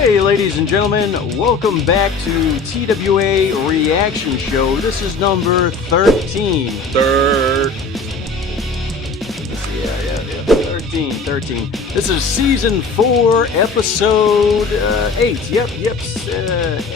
Hey, ladies and gentlemen, welcome back to TWA Reaction Show. This is number 13. 13. This is season 4, episode 8.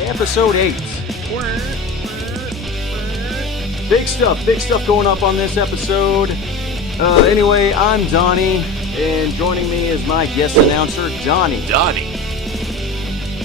Episode 8. Big stuff going up on this episode. Anyway, I'm Donnie, and joining me is my guest announcer, Donnie.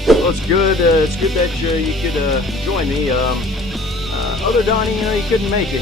Well, it's good that you could join me. Other Donnie, he couldn't make it.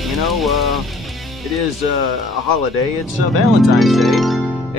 It is a holiday. It's Valentine's Day,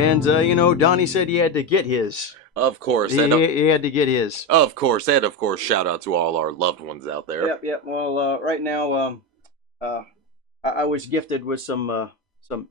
and Donnie said he had to get his. Of course, he had to get his. Of course, shout out to all our loved ones out there. Yep. Well, right now, I was gifted with some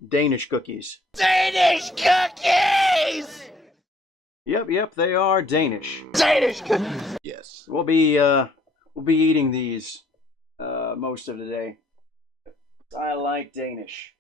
Danish cookies. Danish cookies! Yep, they are Danish. Danish cookies! Yes. We'll be eating these most of the day. I like Danish.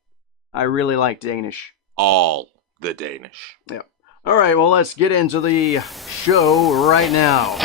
I really like Danish. All the Danish. Yep. All right, well, let's get into the show right now.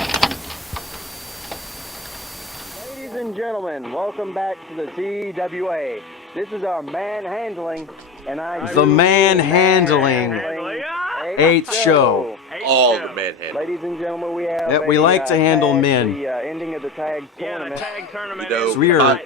Ladies and gentlemen, welcome back to the TWA. This is our manhandling, and the manhandling 8th show. All the manhandling. Ladies and gentlemen, we have. Yep, we like to handle men. The ending of the tag tournament. The tag tournament. So we are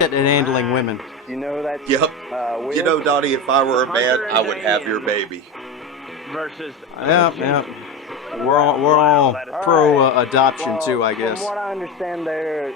shit at handling women. You know that. Yep. Donnie, if I were a man, I would have your baby. Versus. Yep. We're all pro adoption too, I guess. From what I understand, there.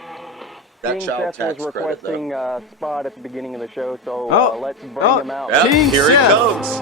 That King child Seth tax was credit, requesting a spot at the beginning of the show, so let's bring him out. Yep, King here Seth. he comes.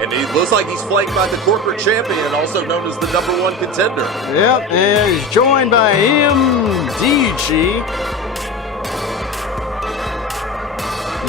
And he looks like he's flanked by the corporate champion, also known as the #1 contender. Yep, and he's joined by MDG.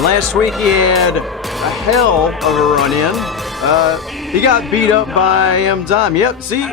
Last week he had a hell of a run-in. He got beat up by Dime. Yep, see?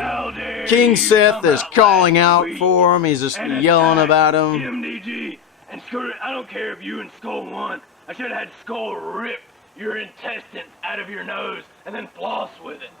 King Seth is calling out for him. He's just yelling about him. MDG and Scooter, I don't care if you and Skull won. I should have had Skull rip your intestines out of your nose and then floss with it.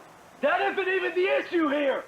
That isn't even the issue here.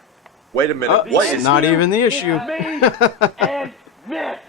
Wait a minute. It's not even the issue. It's me and this.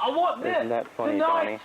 I want this Isn't that funny, tonight. Donnie?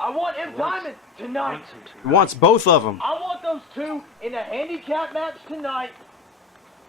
I want M Diamond tonight. He wants both of them. I want those two in a handicap match tonight.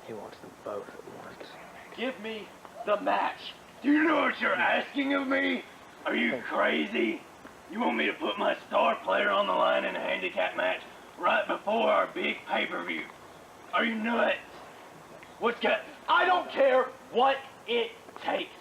He wants them both at once. Give me the match. Do you know what you're asking of me? Are you crazy? You want me to put my star player on the line in a handicap match right before our big pay-per-view? Are you nuts? I don't care what it takes.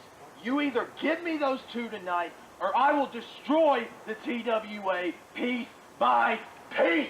You either give me those two tonight, or I will destroy the TWA piece by piece.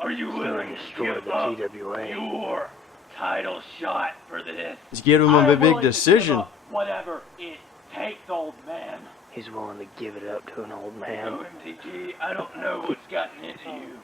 Are you willing to give up your title shot for this? Let's give him a big decision. Whatever it takes, old man. He's willing to give it up to an old man. MTG, I don't know what's gotten into you.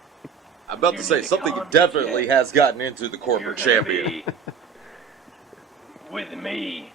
I'm about to say, something definitely has gotten into the corporate champion. With me.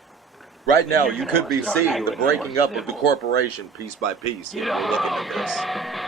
Right now, you could be seeing the breaking up of the corporation piece by piece when you're looking at this.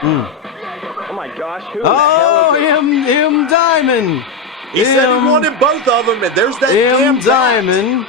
Oh my gosh, who the hell is it? M Diamond. He said he wanted both of them, and there's that damn Diamond.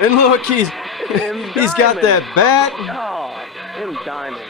And look, he's got that bat. Oh, M Diamond.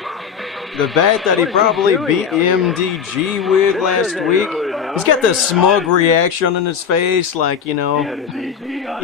The bat that he probably beat MDG with last week. He's got the smug reaction on his face, like, he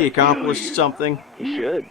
accomplished something. He should.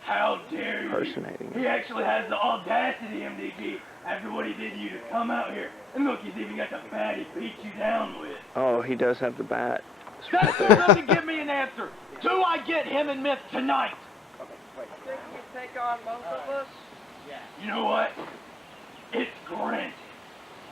How dare you? Impersonating him. He actually has the audacity, MDG, after what he did to you, to come out here. And look, he's even got the bat he beat you down with. Oh, he does have the bat. That doesn't give me an answer. Do I get him and Myth tonight? Think you take on both of us? You know what? It's granted.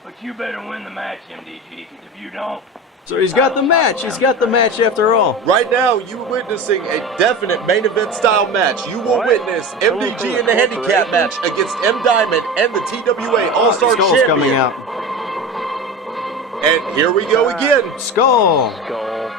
But you better win the match, MDG, because if you don't... So he's got the match. He's got the match after all. Right now, you're witnessing a definite main event style match. You will witness MDG in the handicap match against M Diamond and the TWA All-Star Skull's Champion. coming out. And here we go again. Skull. Skull.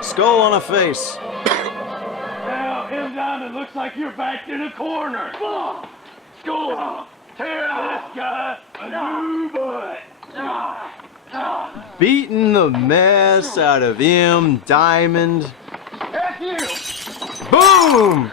Skull on a face. Now, M Diamond, looks like you're backed in a corner. Skull, tear this guy a new butt. Beating the mess out of M Diamond. Heck you! Boom!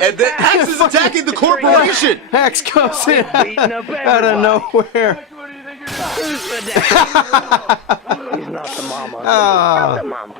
And then Axe is attacking the corporation. Axe comes in Beating up out of nowhere. What do you think you're Who's the daddy? He's not the mama. Not the mama.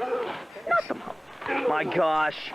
Not the mama. My gosh.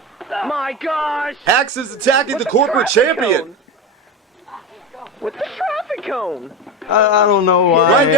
My gosh. Axe is attacking the corporate champion. With the traffic cone. I don't know why. Right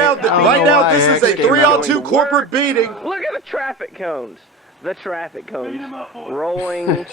now, this is a Axe came out. 3-on-2 corporate beating. Look at the traffic cones. The traffic cones. him up, boy? Rolling.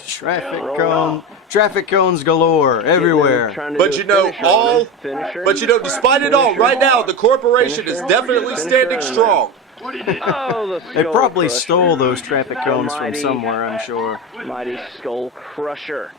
Traffic cones galore everywhere. Trying to But do you a know, finisher on all, it. Finisher. but you know, despite it all, right now the corporation is definitely standing strong. What did you Oh, the They skull probably crusher. stole those traffic cones from Almighty. somewhere, I'm sure. Mighty Skull Crusher.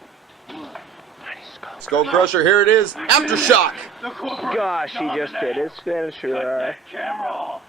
Skull Crusher, here it is. Aftershock. The corporate Gosh, he just did his finisher. that camera off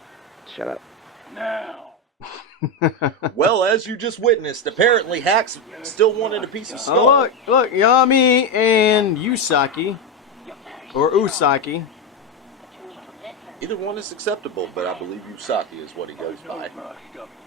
Shut up. now. Well, as you just witnessed, apparently Hack's still wanted a piece of Oh, skull. look, Yami and Usaki, or Usaki. Either one is acceptable, but I believe Usaki is what he goes by.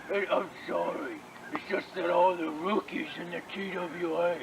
Hey, I'm sorry. It's just that all the rookies in the TWA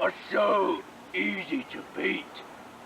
are so easy to beat.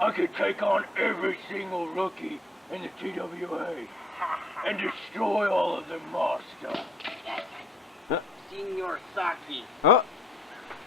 I could take on every single rookie in the TWA and destroy all of them, master. Senior Saki. Oh,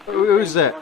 who's that?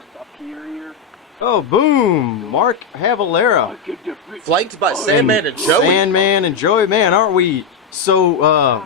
Oh, boom! Mark Havalera. I could defeat Flanked by Sandman and Joey. Sandman and Joey. Man, aren't we so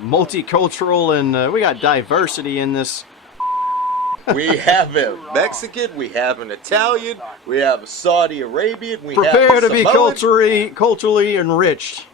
multicultural and we got diversity in this? We have a Mexican, we have an Italian, we have a Saudi Arabian, we Prepare have to a be Samoan. culturally enriched.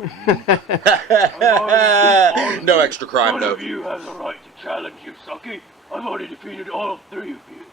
No extra crime, None though. of you have the right to challenge Yusaki. I've already defeated all three of you.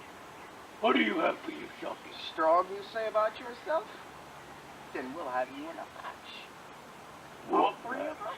What do you have for Yusaki? Strong you say about yourself? Then we'll have you in a match. All three of us?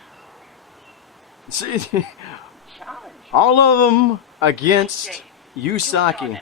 See, Challenge. all of them against Usaki.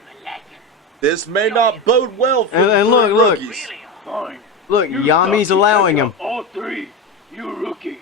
This may not bode well for And the look, three look. rookies. Fine. Look, Yami's allowing him. All three, you rookies.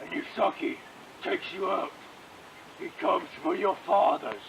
And Yusaki takes you out. He comes for your fathers.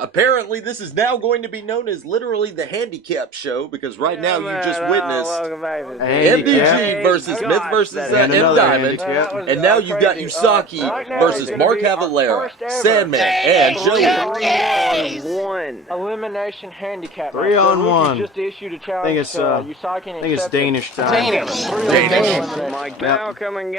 Apparently, this is now going to be known as literally the handicap show because right now you just witnessed MDG versus Myth versus And M another Diamond. handicap. And now you've got Usaki versus Mark Cavalera, Sandman, and Joey. 1. Elimination handicap. 3 on 1. Just issued a I challenge think it's Usaki and I think it's accepted. Danish time. Danish. My gal coming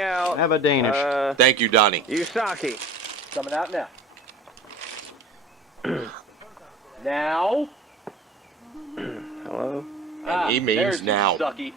out. Have a Danish. Thank you, Donnie. Usaki. Coming out now. Now. Hello. He means now. Saki.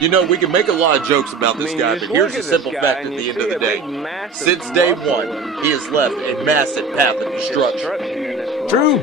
You know, we can make a lot of jokes about this guy, but here's the simple fact at the end of the day. Since day one, he has left a massive path of destruction. True.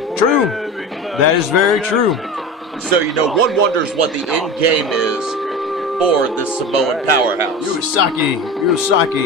That is very true. So, you know, one wonders what the end game is for this Samoan powerhouse. Usaki. Back to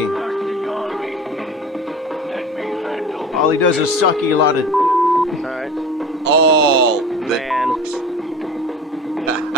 Yami. Let me handle All he does is sucky a lot of. Alright. Oh, the... Man.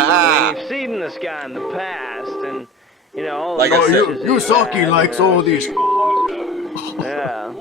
Ah, We've seen this guy in the past, and, you know, all Like the I said- messages he's Usaki had, likes all these. Yeah.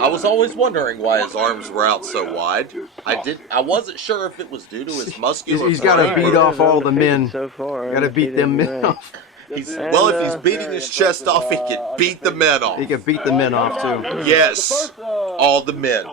I was always wondering why his arms were out so wide. I wasn't sure if it was due to his muscular He's gotta frame beat or- off all the men. So far. Gotta beat them men off. Well, if he's beating his chest off, he can beat the men off. He can beat the men off too. Yes, all the men.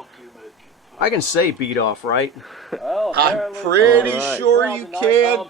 I can say beat off, right? I'm pretty Alright. sure you can,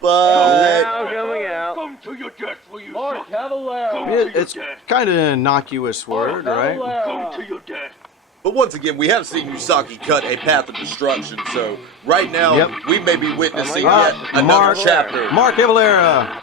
but Now coming out. Come to your death for you, Mark Saki. Cavalera. Come to your It's death. kind of an innocuous word, right? Come to your death. but once again, we have seen Usaki cut a path of destruction. So right now, Yep. we may be witnessing Oh my yet God. another Mark- chapter. Mark Cavalera.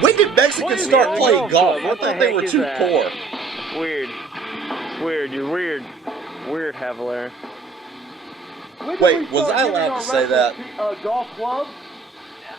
When did Mexicans start Yeah, playing golf? I what the thought they heck were is too that? poor. Weird. It's weird. You're weird. Weird, Havalera. Wait, was I allowed to say that? Golf club?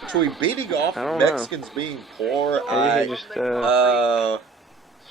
Between beating off I don't know. Mexicans being poor, Maybe he just uh,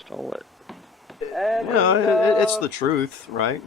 stole it. it's the truth, right?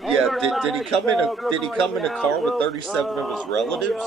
Yeah, did he come in a car with 37 of his relatives?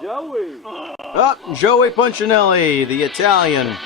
Joey. Joey Punchinelli, the Italian.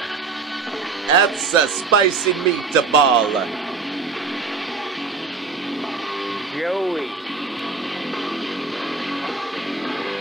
That's a spicy meatball. Joey.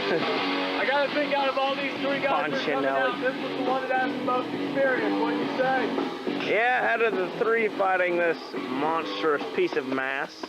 I gotta think out of all these three guys that are coming out, this was the one that has the most experience. What do you say? Yeah, out of the three fighting this monstrous piece of mass.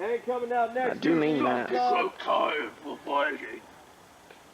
And coming out next. I do mean that. So tired for fighting.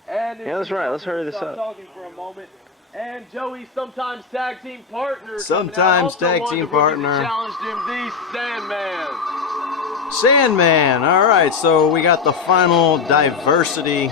And Yeah, that's right. Let's hurry this up. Talking for a moment. And Joey's sometimes tag team partner. Sometimes tag team partner. Challenged him, the Sandman. Sandman. All right, so we got the final diversity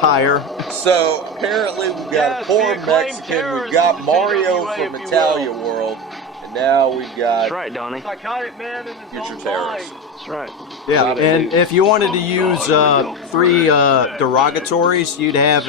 hire. So apparently we've got four Mexican, we've got Mario from Italia World, and now we've got That's right, Donnie. Psychotic man in his Future own Terrorist. mind. That's right. Yeah, and if you wanted to use three derogatories, you'd have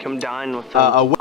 Come dine with a them.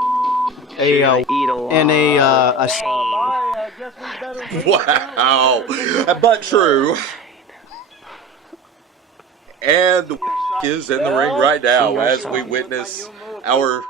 and I guess we better leave Wow, but true. And the is in the ring right now as we witness our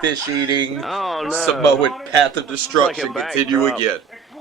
fish-eating Oh, no. Samoan path of destruction Like a continue backdrop. again.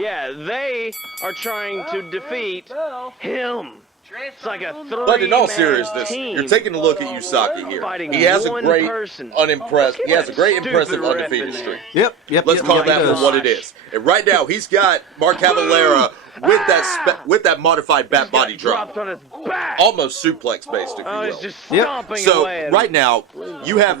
Yeah, they are trying to defeat him. It's like a three-man But in all seriousness, team you're taking a look at Usagi here. fighting He has a one great person. He has a great Stupid impressive ref undefeated in there. streak. Yep. Let's call he that for does. what it is. And right now, he's got Mark Cavalera with that modified bat body drop, Dropped on his back. almost suplex based, if Oh, you he's will. just Yep. stomping So away at right him. now, you have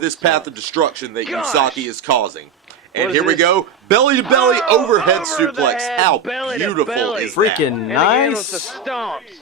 this path of destruction that Gosh. Usagi is causing. And What is here we this? go, belly to belly Oh, overhead over the suplex. head, How belly to beautiful belly. is Freaking that? And again with the nice. stomps.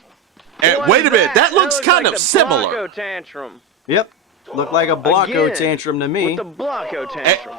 And What wait is a minute, that looks kind like of the similar. Blanco tantrum. Yep. Looked like a Blanco Again, tantrum to With me. the Blanco tantrum.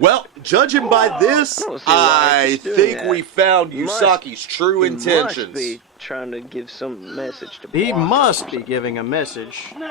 Well, judging by this, I don't see why I he's doing think that. we found Must- Usagi's true He must intentions. be trying to give some message to He Blanco. must be giving a message. And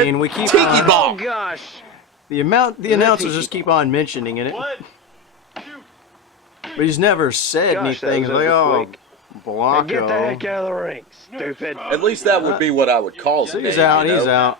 I mean, we keep Tiki on- Oh Bomb. gosh. The announcers just keep on mentioning it, but he's never said Gosh, anything. that He's was like, over oh, quick. Now Blanco. get the heck out of the ring, stupid. At least that would be what I would call it. He's out. He's out.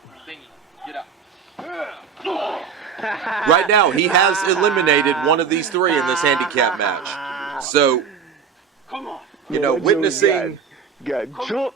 Right now, he has eliminated one of these three in this handicap match. So, witnessing. Got jump.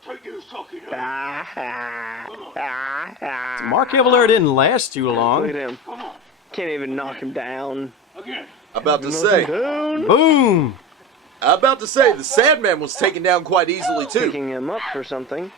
Mark Cavalera didn't last too Look long. at him. Can't even knock him down. About to say, Boom. the Sandman was taken down quite easily too. Picking him up for something.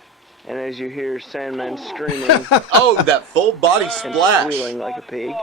And as you hear Sandman screaming and Oh, that full body splash. squealing like a pig.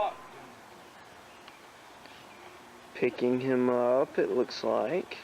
Picking him up, it looks like.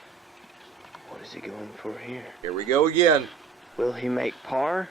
What is he going for here? Here we go again. Will he make par?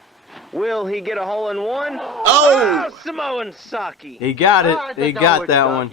Will he get a hole in one? Oh! Samoan Saki. He got it. He got that one.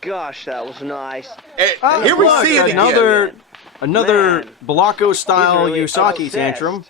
Gosh, that was nice. And here we Look, see it again. another Man. Blanco style He's really Usagi obsessed. tantrum.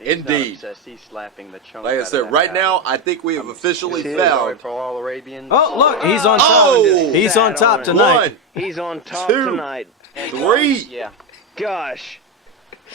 Indeed. He's slapping the chunk Like I out of said, that right guy. now, I think we have officially This is found For all Arabians. Oh, look, he's on top. Oh! He's on top tonight. one, He's on top Two. tonight. 3. Yeah. Gosh.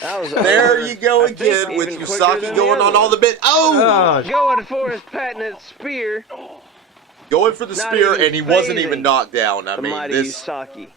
That was There over. you go I think again with even quicker Usagi than going the on other all the bit. Oh! Going for his patented spear. Going for the Not spear, even and he wasn't phasing even knocked down. I The mean, mighty this. Usagi.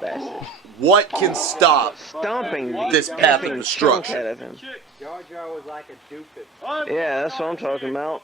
Bastard. What can stop? Stomping This the path of effing destruction. skunk out of him. Jar Jar was like a doofus. Yeah, that's what I'm talking about.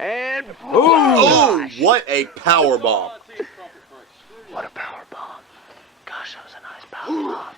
And Oh, what a power bomb! what a power bomb. Gosh, that was a nice power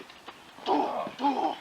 bomb.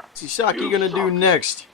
What's Usagi gonna do next?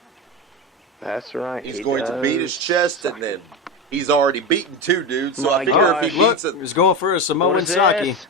That's right. He's he going to beat does. his chest, and then he's already beaten 2 dudes. So I My figure if gosh. he Look, beats it, he's going for a What Samoan is Saki. this?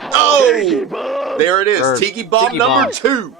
oh, there it Or is, Tiki Bomb Tiki number Bomb. 2.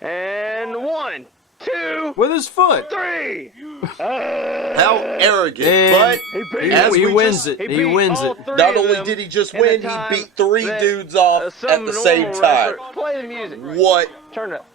And 1, 2, With his foot. 3. How arrogant! And But He As he we wins just- it. He He beat wins all it. three not of only them did he just in a win, he time beat 3 that, dudes off some at the same normal time. wrestler- Play the music. What Turn it up.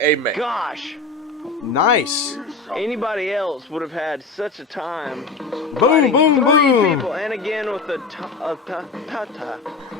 a man! Gosh. Nice. Anybody else would have had such a time. Boom, fighting boom, 3 boom. people, and again with the ta-ta.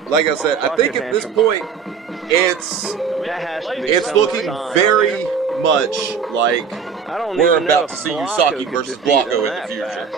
Like I said, I think at this point, it's That has to be some looking sign. very much like I don't we're even know about to if see Blanco Usagi could versus defeat him Blanco in the that future. fast.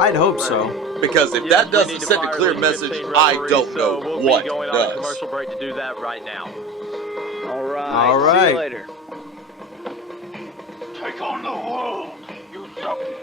I'd hope so. Because if that doesn't send a clear message, I don't know what going on a does. commercial break to do that right now. All right. All See right. you later. Take on the world, you sucker.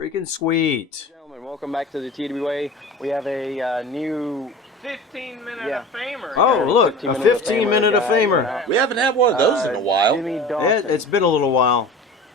Freaking sweet. Gentlemen, welcome back to the TWA. We have a new 15-minute famer. Oh, look, a 15-minute of famer. We haven't had one of those in a while. Jimmy Yeah, Dawson. it's been a little while.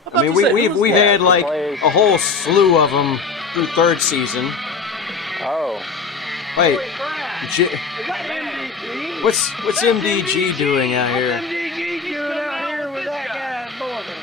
about I mean, to say, we've who was had that? like a whole slew of them through 3rd season. Oh, Wait, what's MDG doing out here? MDG doing out here with that guy's boyfriend?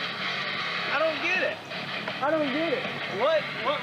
I don't get it. What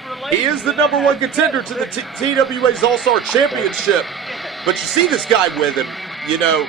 relation? He is the #1 contender to the TWA's All-Star Championship. But you see this guy with him, you know.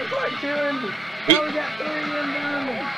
It's like doing. He- Oh, we got 3 of them diamonds.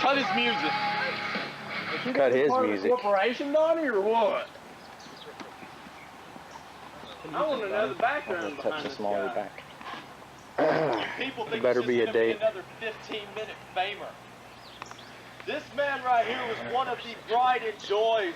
Cut his music. cut his music. Corporation, Donnie, or what? I want to know the background Touch behind the this smaller guy. back. People think Better this be is a gonna date. another 15-minute famer. This man right here was one of the pride and joys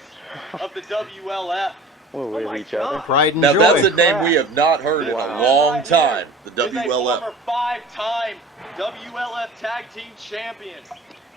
of the WLF. We're with each other. Pride and Now joy. that's a name we have not heard in a long time. The Is a WLF. former 5-time WLF Tag Team Champion.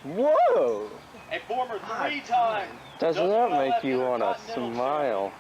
Whoa! A former 3-time Doesn't that make WLF you want to Intercontinental smile?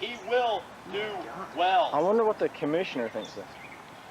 Champion. He will do I well, wonder what the commissioner thinks of.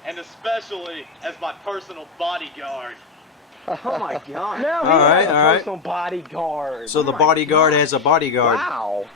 and especially as my personal bodyguard. Oh my God. Now he All right, has a all right. personal bodyguard. So the bodyguard has a bodyguard. Wow.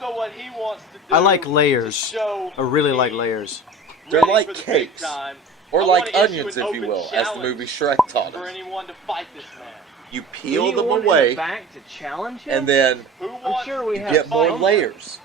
So what he wants to do I like is layers. show I really me like layers. They're ready like for the big cakes. time. Or I like wanna issue onions, an if you open will, as the challenge movie Shrek taught for us. anyone to fight this man. You peel them away, Back to challenge him? and then Who wants sure we to have get more fight layers.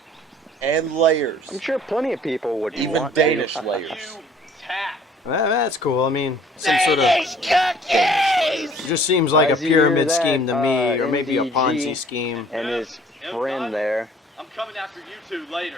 And layers. I'm sure plenty of people would Even want Danish to. layers. you tap? That's cool. I mean, some sort of. It just seems like a As you hear pyramid that, scheme to me, or maybe a MDG Ponzi scheme. And his friend there. I'm coming after you two later.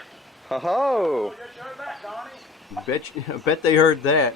Ho-ho! Bet they heard that.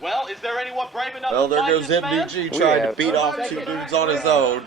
Well, is there anyone brave enough Well, to there fight goes this man? MDG We trying to have- beat off 2 dudes on his own.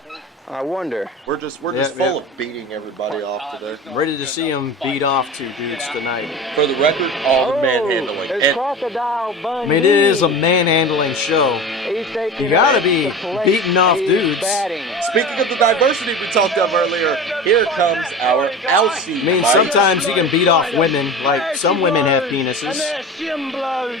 I wonder. We're just Yeah, full yeah. of beating everybody off today. I'm ready to see him beat off 2 dudes tonight. For the record, all the manhandling. It's And Crocodile Bundy. I mean, it is a manhandling show. He's taking You gotta up be the plate. beating off He's dudes. batting. speaking of the diversity we talked of earlier, here comes our Alcy. I mean, sometimes you can beat off women. Like, some women have penises. Shim blows,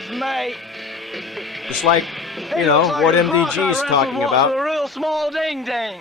mate. Just like, you know, what MDG is talking A about. real small ding ding.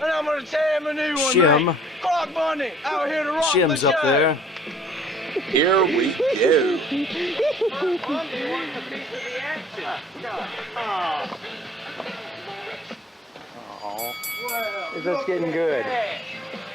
And I'm gonna tell him a new one. Shim. Mate. Croc Bundy out here to rock Shim's the up show. there. Here we go. Bundy wants a piece of the action. Oh, Well, is this getting good?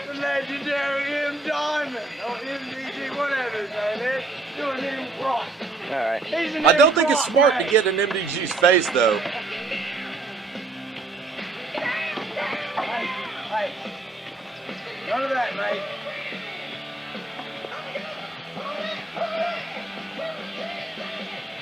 the legendary M Diamond, or MDG, whatever his name is, doing him cross. All right. He's an I don't think it's M-Croc, smart to mate. get in MDG's face, though. Hey, none of that, mate.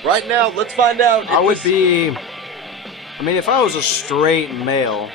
Right now, let's find out. If I would this- be. I mean, if I was a straight male,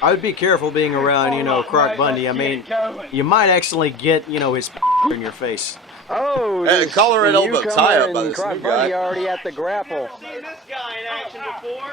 I would be careful being around, you know, Croc Bundy. I mean, you might accidentally get, you know, his in your face. Oh, Hey, this collar and elbow newcomer tie-up by and this Croc new Bundy guy. already at the grapple. Seen this guy in action before?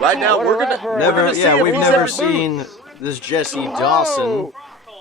Right now, What a we're gonna referee. Never, see yeah, if we've he's never ever- seen this Jesse Dawson.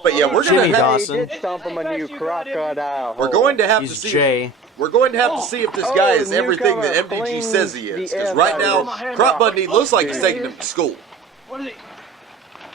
But yeah, we're Jimmy gonna have, Dawson. He did stomp him a new crocodile. we're going to have He's to see. Jay. We're going to have to see if this guy is everything that newcomer MDG says he cleans is. the Because F right out now, of Croc Bundy looks like he's taking him to school. What is it?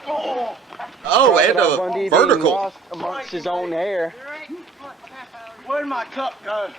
Oh, Oh, and Crocodile Bundy a being vertical. lost amongst his own hair. where'd my cup go?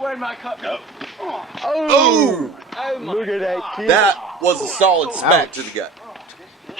Where'd my cup go? Oh, Oh, look at that kid. that was a solid smack to the gut.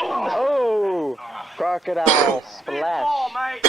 Oh, crocodile splash. Oh, mate.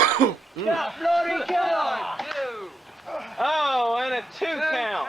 Get up, bloody, come on. Oh, and a 2 count.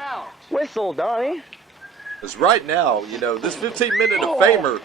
Whistle, Donnie. Because right now, you know, this 15-minute of Famer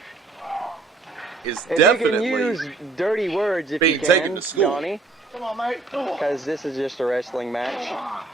is If definitely you can use dirty words if being you can, taken to school. Donnie. Come on, mate. Because this is just a wrestling match.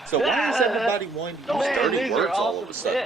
So why is everybody wanting to use dirty words all of a sudden?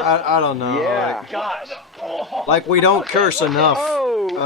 I don't know. Yeah. Like we don't curse enough. You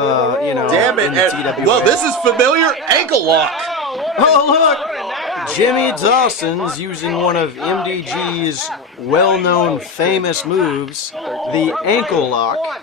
know. Damn it. in the TWA. Well, this is familiar. Ankle lock. Oh, look! Jimmy Dawson's using one of MDG's well-known famous moves, the ankle lock.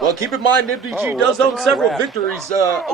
Well, keep in mind, MDG does own several victories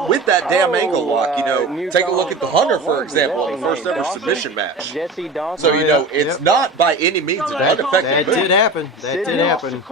with that damn ankle lock. You know, take a look at the Hunter, for example, in the first ever submission match. Jesse Dawson. So, you know, it's not by any means an That unaffected did move. happen. That did happen.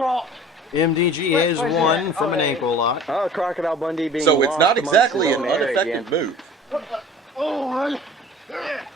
MDG has won from an ankle lock. Oh, Crocodile Bundy being So it's lost not amongst exactly his an own area unaffected again. move.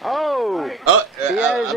Oh!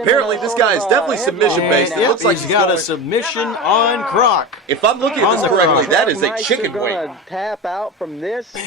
Apparently, this guy is definitely submission-based. It Yep, looks like he's got a submission on Croc. If I'm looking at on this the correctly, front. that is a Knights chicken are wing. gonna tap out from this. Could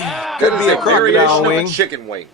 be a crocodile variation wing. of a chicken wing.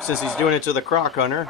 Since he's doing it to the Croc Hunter.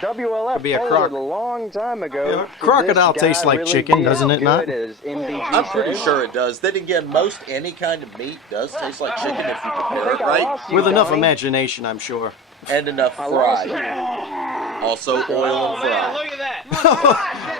WLF Could be a folded croc. a long time ago. Yeah, Did crocodile this guy tastes like really chicken, be doesn't as it not? good as MDG I'm pretty says? sure it does. Then again, most any kind of meat does taste like chicken if you prepare it right, With enough Donnie. imagination, I'm sure. and enough I lost fried. Also oil and fried. Look at that.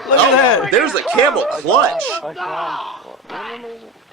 Look at that. There's a camel clutch.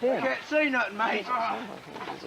Can't see nothing, mate.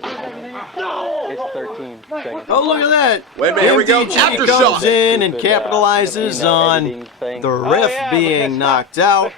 It's 13 seconds. Oh, look at that. Wait a minute, here we go. MDG Aftershock. comes in and capitalizes on the ref being knocked out.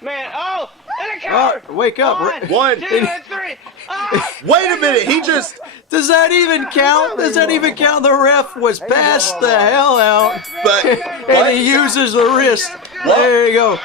Man, oh, and a Oh, cover. wake up. One. 2 and 3. Oh. Wait a minute, he just... Does that even count? Does that even count? The ref was passed the hell out. But, And he uses the wrist. There you go.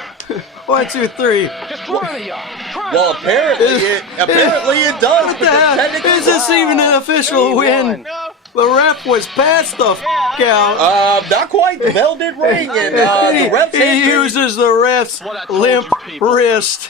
1, 2, 3. well, apparently it does. What the hell? Is this even an official win? The ref was passed the out. Not quite. The bell did ring, and the ref He uses the ref's limp wrist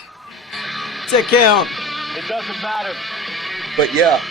to count. It doesn't matter. But yeah,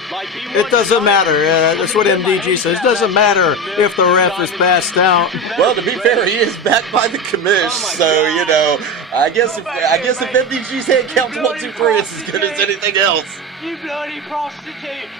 It doesn't matter. That's what MDG says. It doesn't matter if the ref is passed out. well, to be fair, he is backed by the commish, so you know. I guess if MDG's head counts 1, 2, 3, it's as good as anything else. You bloody prostitute.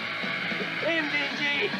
MDG.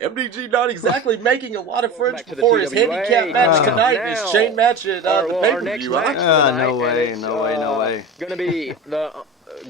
MDG not exactly making a lot of friends Back to the before his TWA. handicap match tonight and his Now, chain match at the our next pay-per-view. match Huh? tonight, no and way, it's, no way, no way. Gonna be the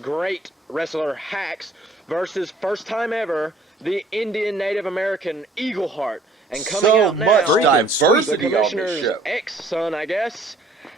great wrestler Hax versus first time ever the Indian Native American Eagle Heart. And coming So out now, much the diversity on this commissioner's show. ex-son, I guess,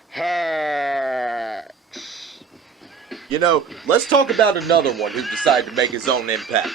Hax. You know, let's talk about another one who decided to make his own impact.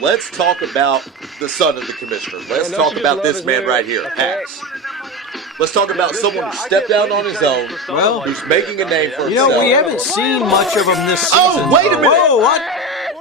Let's talk about the son of the commissioner. Let's don't talk you just about love this his man new right here, effects? Hax. Let's talk about someone who stepped out on his own, Well, who's making a name for You know, himself. we haven't seen much of him this season. Oh, wait a minute. Whoa, what?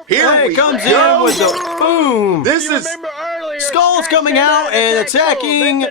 Here Hey, we comes go. in with the boom. This is Earlier, Skull's coming out and attacking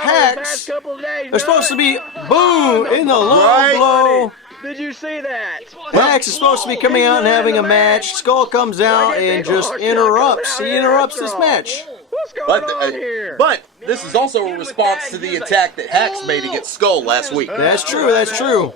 Hax. They're supposed to be boom in the low Right. blow. Did you see that? Hax is supposed to be coming out and having a match. Skull comes out and just interrupts. He interrupts this match. What's going on here? but this is also a response to the attack that Hax made against Skull last week. That's true. That's true.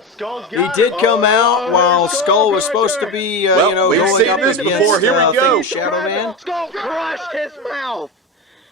He did come out while Skull was supposed to be, Well, you know, we've going seen up this against before. Here we go. Shadow Man. Skull crushed his mouth.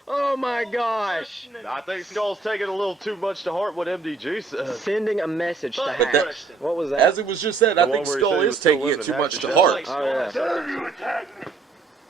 Oh my gosh. I think Skull's taking a little too much to heart what MDG says. Sending a message to But that- Hax. What was that? As it was just said, I The think one where he Skull said he is was still taking it living too in much to Hack's heart. Oh yeah. You attack me.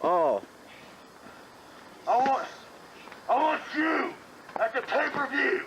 Oh. I want you at the pay-per-view.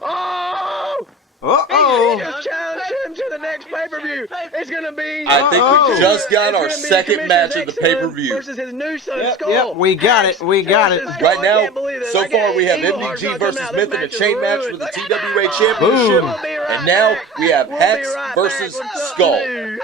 Oh! Uh-oh. He just challenged him to the next pay-per-view. It's gonna be. I think we just got our It's gonna be second Commissioner's match of the ex-son pay-per-view. versus his new son, Yep, Skull. yep, we got it, we got it. Versus Skull. Right I now, can't believe this. so I far can't- we have Eagle Heart's MDG not coming versus out. Smith This in a match is chain match for ruined. the Look at TWA that. Championship. We'll be right And now back. we have We'll be Hax right versus back with Skull. something new.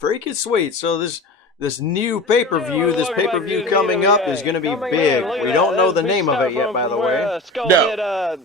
Freaking sweet. So this new pay-per-view, this pay-per-view coming up is going to be big. We don't know the name of it yet, by the way. No.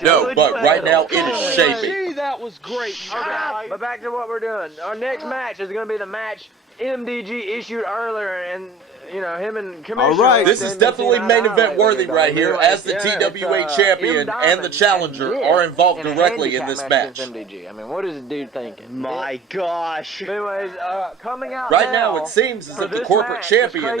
No, but right now it is shaping. Gee, that was great. Okay, but back to what we're doing. Our next match is going to be the match MDG issued earlier, and him and All right. This is definitely main event worthy right here, as the TWA champion and the challenger are involved directly in this match. MDG. I mean, what is the dude thinking? My gosh. Anyways, coming out Right now, it seems as if the corporate champion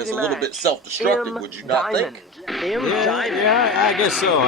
is a little bit self-destructive, would you not think? Yeah, I guess so.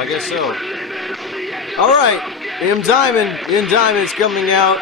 All right, M Diamond's coming out.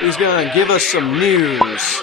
He's gonna give us some news.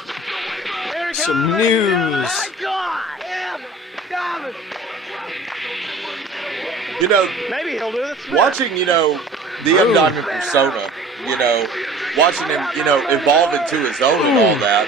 Some news. Maybe he'll do this. Watching, the M Diamond persona, watching him, evolve into his own and all that.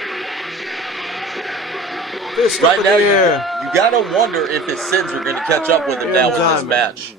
Right now, you gotta wonder if his sins are gonna catch up with him now in this match.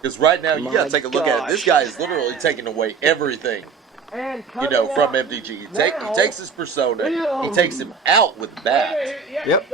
Because right now, you gotta take a look at it. This guy is literally taking away everything, from MDG. He takes his persona, he takes him out with that. Yep.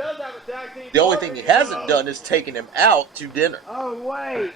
The only thing he hasn't done is taken him out to dinner. Oh, wait.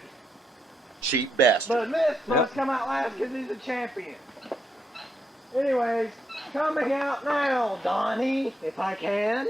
Cheap bastard. But Myth must come out last because he's a champion. Anyways, coming out now, Donnie, if I can.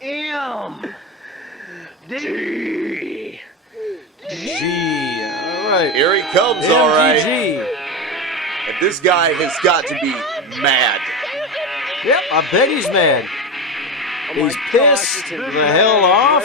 M. D. G. All right. Here he comes, all right. MDG. And this guy has got to be mad. Yep, I bet he's mad. He's pissed the hell off.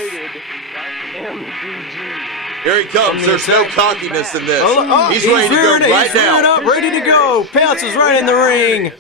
Here he comes. There's no cockiness in this. Oh, he's ready to go right he's rearing now. up, ready to go. Pounces right in the ring.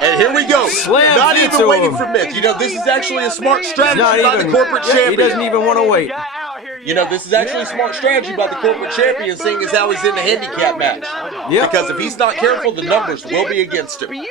And here we go. Slams Not into even waiting him. for Myth. This is actually a smart strategy Not by even. the corporate He champion. doesn't even want to wait. This is actually a smart strategy by the corporate champion, seeing as how he's in the handicap match. Yep. Because if he's not careful, the numbers will be against him. With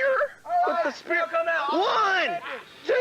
the spear come out. 1,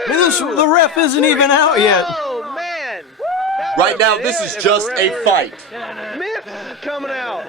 2. The ref isn't even out yet. Oh man. Right now, this is just a fight. Myth's coming out.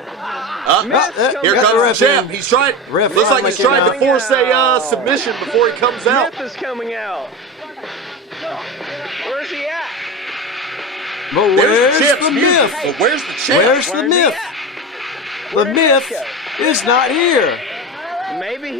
Here got the comes the ref champ. in. He's trying. Ref Looks like he's trying to finally force a submission before he comes out. Myth is coming out. Where's he at? But There's where's the champ's the music. myth? But where's the champ? Where's the myth? The myth is not here. Maybe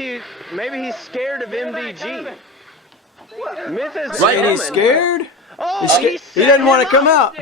he's scared of MDG. Myth is Right, And he's coming. scared? Oh, He doesn't want to come out.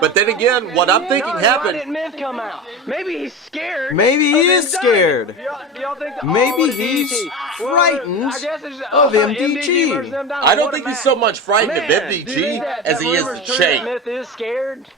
But then again, what I'm thinking Why happened. didn't Myth come out? Maybe he's scared. Maybe he of is him scared. Do y'all think that Maybe all of he's DT frightened I guess it's, of MDG MDG. versus M. Diamond. I don't What a think he's match. so much frightened of Man, MDG That as he is the rumor's true that chain. Myth is scared.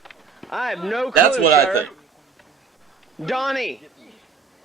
I have no clue. That's what I sir. think.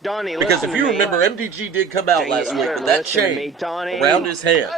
Donnie, Because listen if to you me. remember, MDG did come out last week with that Listen to me, chain Donnie. around his hand.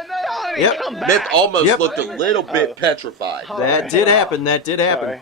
Yep. Come back. Myth almost Yep. looked a little bit petrified. That did happen. That did happen.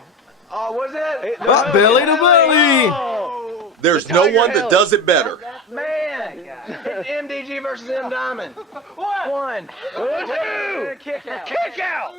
Oh, was it? Oh, belly to belly. Oh. There's no Tiger one that Hill. does it better. Man, it's MDG versus M. Diamond. One. Two. Kick out. Kick out.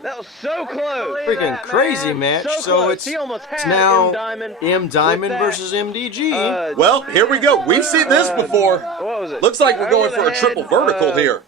That was so close. Freaking crazy match. So So close. it's He almost had now M. Diamond. M Diamond with that. versus MDG. Well, here we go. We've seen this before. What was it? Looks like we're going Over for the a triple head, vertical here.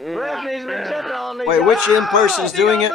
Ref needs to be checking on these Wait, which guys. M person's doing it?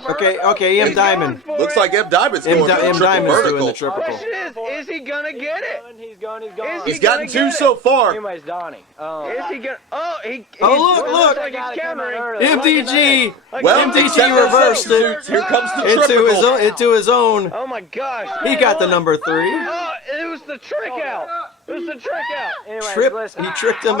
Okay, M Diamond. Looks like M Diamond's going for a triple Diamond's doing vertical. the triple. Question is he gonna get it? He's gone. He's gotten two so far. Anyways, Donnie. Is he gonna? Oh, look, looks look. like he's countering. MDG. Well, MDG except reversed for it Here comes the into his own. Oh my gosh. He got the number 3. Oh, it was the trick out. It was the trick out. Anyways, He tricked him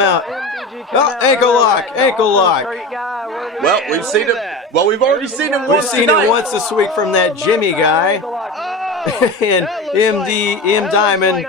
out. Oh, ankle lock, ankle lock. Well, we've seen it. Well, we've already seen it We've once seen tonight. it once this week from that Jimmy guy. Oh, And M Diamond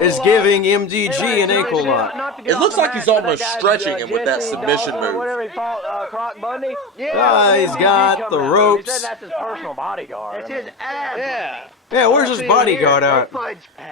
is giving MDG an ankle lock. It looks like he's almost stretching him with that submission move. Whatever he fought, Croc Bundy. Ah, he's got the ropes. He said that's his personal bodyguard. It's his ass. Yeah. Yeah, where's his bodyguard at?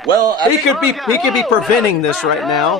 Well, He could be preventing this right now.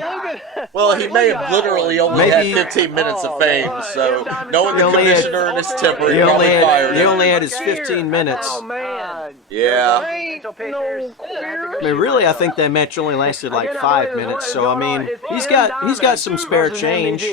Well, he may have literally only Maybe- had 15 minutes of fame, so knowing He the only had- commissioner and his temper, he He only probably fired had, he him. only had his 15 minutes. Oh man. Yeah. Ain't no clear. I mean, really, I think that match only lasted like 5 minutes. So I mean, he's got some spare change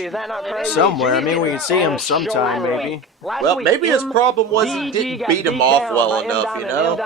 somewhere. I mean, we can see him sometime, maybe. Well, maybe his problem was he didn't beat him off well enough, you know?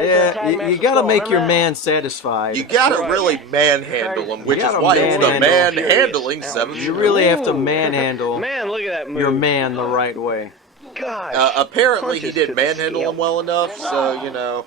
Yeah, you gotta make your man satisfied. You gotta really manhandle him, which is why it's the manhandling 7th. You really have to manhandle Man, look at that move. your man the right way. Gosh. Apparently he did manhandle him well enough, so, you know,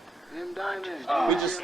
we just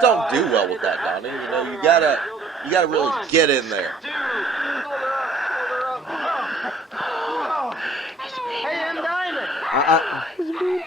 don't do well with that, Donnie. You know, you gotta really get in there.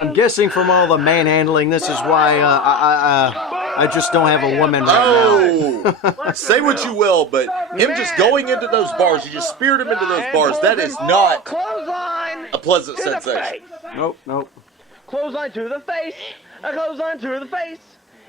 I'm guessing from all the manhandling, this is why I just don't have a woman right Oh, say what you will, but him just going into those bars, you just speared him into those bars. That is not Clothesline a pleasant to the sensation. face. now. Nope. Clothesline to the face. A clothesline to the face.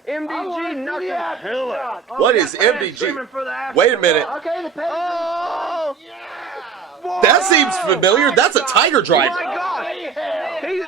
MDG knocked the hell out. What is MDG? Wait a minute. Okay, the paper. Oh! That seems familiar. That's a Tiger Oh Driver. my God!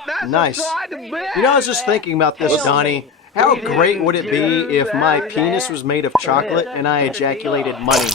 That's Nice. a side to bed. You know, I was just thinking about this, Donnie. How great would it be if my penis was made of chocolate and I ejaculated money?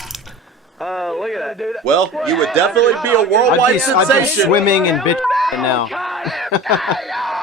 Look at that. Well, you would definitely be a worldwide I'd be sensation. swimming in bitch now.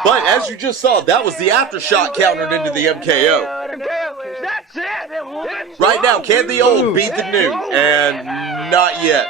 But as you just saw, that was the aftershock countered into the MKO. That's it. Right now, can the old beat the new? And not yet.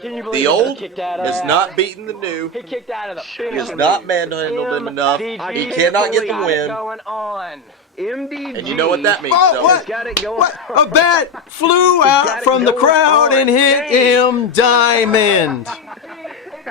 Can you believe The he old kicked out of is not beating the new. He kicked out of the He has not manhandled him enough. He cannot get the win. Going on. MDG. And you know what that means, Oh, though. what? Got it going. What? A bat flew out from the crowd and hit him Diamond. He's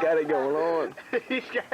got it going on. He's got.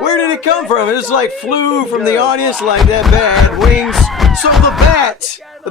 Where did it come from? It just like flew from the audience like that bat. Wings. So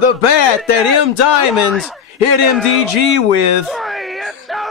the bat that M Diamond hit MDG with,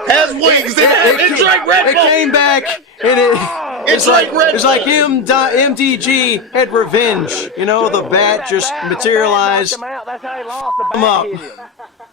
Has wings. It's like Red it Bull. came back and It's like Red it's like MDG had revenge. You know, the bat just materialized. That's how he lost. The Him bat up. hit him.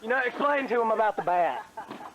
You know, explain to him about the bat.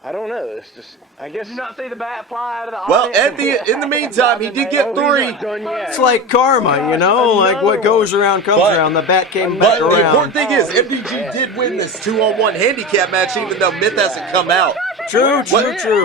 I don't know. It's just, I guess. Did you not see the bat fly out of the Well, audience? in the meantime, he did get 3. It's like karma, you know, like what goes around comes around. The bat came back But the important around. thing is, MDG did win this 2-on-1 handicap match, even though Myth hasn't come out. True.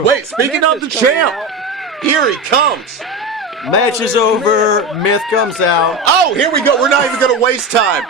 Wait, speaking of the champ, here he comes. Match is over. Myth comes out. Oh, here we go. We're not even going to waste time.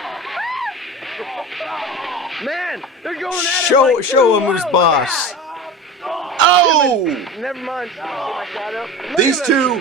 Man, they're going at it. Show like him two who's wild boss. guys. Oh! Never mind. These two,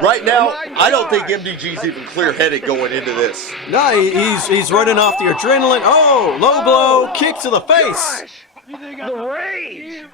right now, I don't think gosh. MDG's even clear-headed going into this. No, he's running off the adrenaline. Oh, low blow, kick to the face. The rage!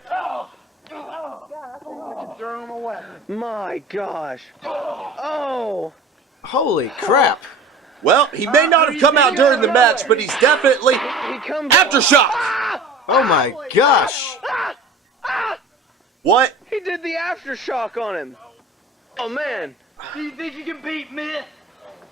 My gosh. Oh! Holy crap. Well, he may not have come out during the match, but he's definitely He comes aftershock. Oh my gosh. What? He did the aftershock on him. Oh man. Do you think you can beat Myth?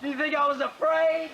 Do you think I was afraid?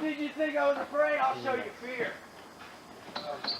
Did you think I was afraid? I'll show you fear.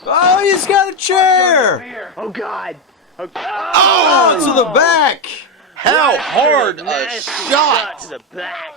Oh, he's got a chair. Fear. Oh god. Oh, to the back. How hard a Nasty shot. to the back.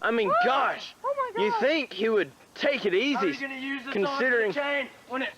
I mean, gosh. You think he would take it How are easy, you gonna use this considering. on the chain when it's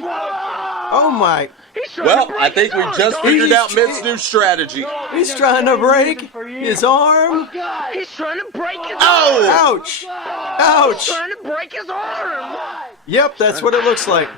Oh my. He's trying Well, to break I think his we arm, just Donnie. figured out Myth's new strategy. He's trying to break his arm. He's trying to break his Oh! arm. Ouch. He's Ouch. trying to break his arm. Yep, that's what it looks like.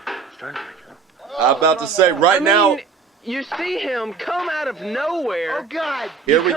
I'm about to say, right now, You see him come out of nowhere. Oh God! Here we-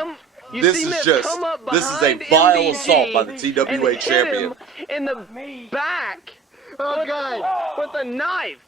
You this see is Myth just- come up this is a behind vile MDG assault by the TWA and hit champion. him in the back. Oh God! With a knife.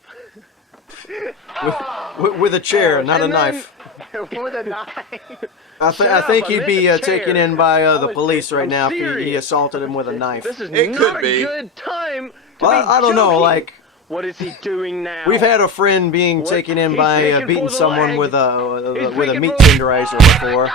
With a chair, not a And then- knife. With a knife. I think up, he'd I be meant the taken chair. in by the police right I'm now if he serious. assaulted him with a knife. This is It not could a be. good time to Well, be I don't know, joking. like, What is he doing now? we've had a friend being What? taken in He's by picking beating for the someone leg. with He's a picking meat for the- tenderizer before.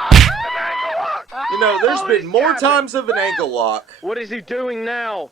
you know, there's been more times of an ankle lock. What is he doing now?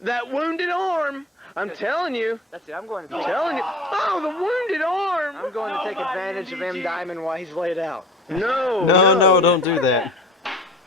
That wounded arm. I'm telling you. That's it. I'm going to I'm telling you. Oh, the wounded arm. I'm going to take advantage of M Diamond while he's laid out. No, don't do that.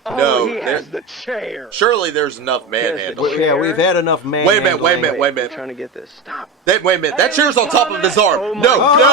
No, he has the chair. surely there's enough manhandling. Yeah, we've had enough man. Wait a minute. I'm trying to get this. Stop. Wait a minute. That chair's on top of his arm. Oh my No, God. no.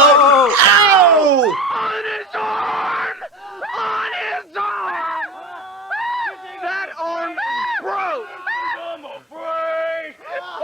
Ow! On his arm! On his arm! That arm broke! I'm afraid.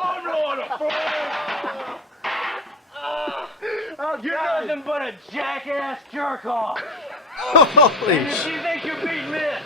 I'm not afraid. You're nothing but a jackass jerk off. Holy And if shit. you think you're beating this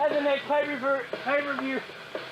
at the next pay-per-view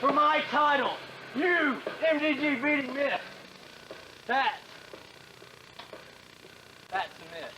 for my title, you, MDG, beating this. That's a myth.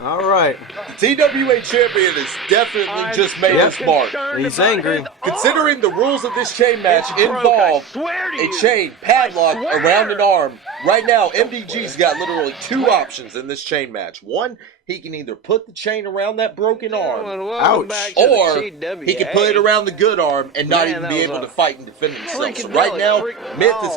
All right. The TWA champion has definitely just made his mark. He's angry. Considering the rules of this chain match involve a chain padlock around an arm, right now MDG's got literally 2 options in this chain match. One, he can either put the chain around that broken arm, Ouch. or he can put it around the good arm and not even be able to fight and defend himself. So right now, Myth has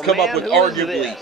come up with arguably,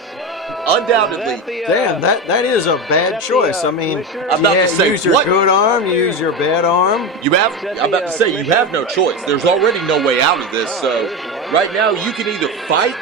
undoubtedly, Damn, that is a bad choice. I mean, I'm about to say, use your what? good arm, use your bad arm. I'm about to say, you have no choice. There's already no way out of this. So right now, you can either fight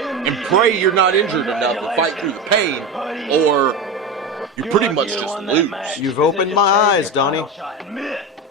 and pray you're not injured enough to fight through the pain, or you pretty much just lose. You've opened my eyes, Donnie.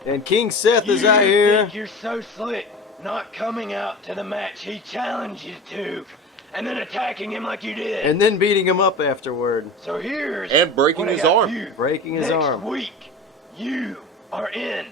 And King Seth is out here. Think you're so slick, not coming out to the match he challenged you to, and then attacking him like you did. And then beating him up afterward. So here's And breaking what I his got arm. for you. Breaking his Next arm. week, you are in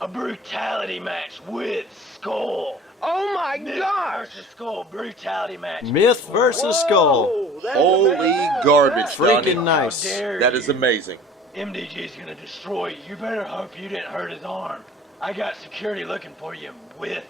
a brutality match with Skull. Oh my Myth gosh! versus Skull brutality match. Myth versus Skull. Whoa, that is Holy amazing. garbage, Donnie. Freaking nice. How dare That is you. amazing. MDG's gonna destroy you. You better hope you didn't hurt his arm. I got security looking for you with.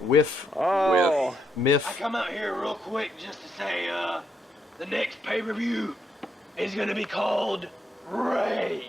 Whiff. Oh, I Myth. come out here real quick just to say, the next pay-per-view is gonna be called Rage.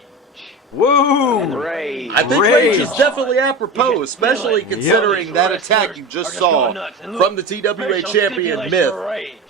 Woo! Rage. I think Rage. Rage is definitely apropos, especially Yep. considering that attack you just saw from the TWA champion Myth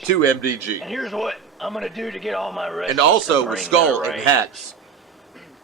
to MDG. And here's what I'm gonna do to get all my wrestlers And also to with bring Skull their and rage. Hacks.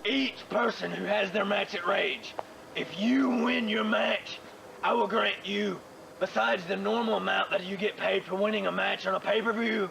Each person who has their match at Rage, if you win your match, I will grant you, besides the normal amount that you get paid for winning a match on a pay-per-view,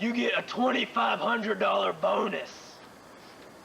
you get a $2,500 bonus.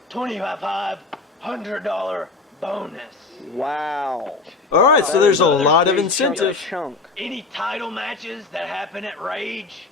$2,500 bonus. Wow. All right, so there's a Another lot of Big incentive. chunk. Any title matches that happen at Rage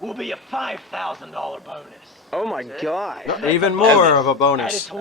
will be a $5,000 bonus. Oh my god. Even more of a Added bonus. to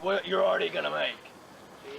what you're already gonna make.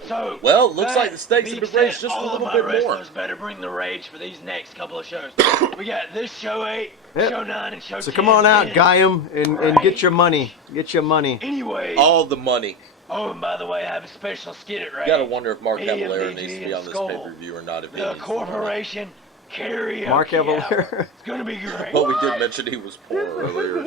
So, Well, looks that like the stakes have being been raised said, just a all of little my bit more. wrestlers better bring the rage for these next couple of shows. We got this show 8, Yep. show 9, and show 10. So come on out, in. Guyam, and get your money. Get your money. Anyway, All the money. oh, and by the way, I have a special skit at Rage. You gotta wonder if Mark Me, Cavallera MDG, needs to be and on this Skull. pay-per-view or not. If he The needs to be on it. corporation karaoke Mark hour. Cavallera. It's gonna be great. Well, we did mention he was poor earlier,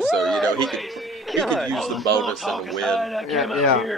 so you know he could use the bonus and the win.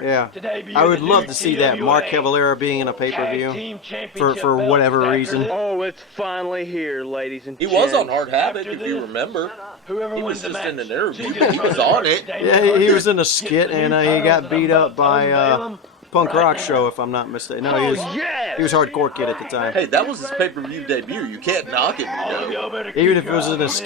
Yeah. I would love to see that. Mark Cavallera being in a pay-per-view for whatever reason. Oh, it's finally here, ladies and He gents. was on Hard Habit, After if you this, remember. Whoever He was wins the just in match, an interview, Jinder but he was Mahal on it. versus Yeah, Damon he was Hunter in a skit gets the and new he titles got that beat I'm up about by to unveil 'em Punk right Rock now. Show, if I'm not mistaken. No, Oh, he was yes! Hardcore Kid at the time. Hey, that was his pay-per-view debut. You can't knock it, All of you know. y'all better Even keep if it was your in a eyes on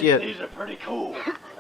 skit. These are pretty cool.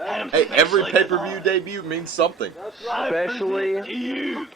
And Hey, every especially pay-per-view debut means something. I Especially- present to you,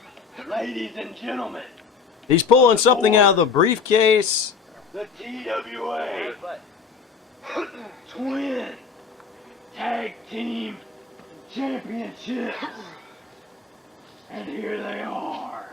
ladies and gentlemen, He's pulling something out of the briefcase. the TWA Twin Tag Team Championships. And here they are.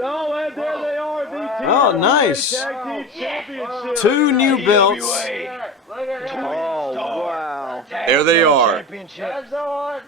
Oh, and there they are, the Oh, TWA nice. Tag Team Championships. 2 new belts. Oh, wow. There they are. Championships.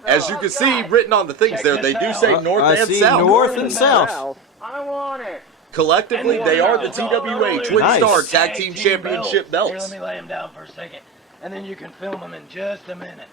As you can see written on the things there, they do say North I and see South. North and South. I want it. Collectively, they are the TWA Twin Nice. Star Tag Team Championship Here, belts. let me lay them down for a second, and then you can film them in just a minute.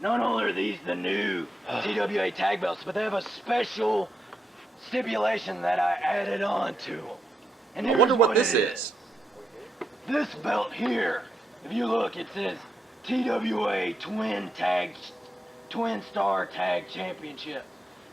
Not only are these the new TWA tag belts, but they have a special stipulation that I added on to them. And I here's wonder what this it is. This belt here, if you look, it says TWA Twin Star Tag Championship.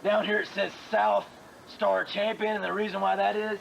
down here it says South Star Champion, and the reason why that is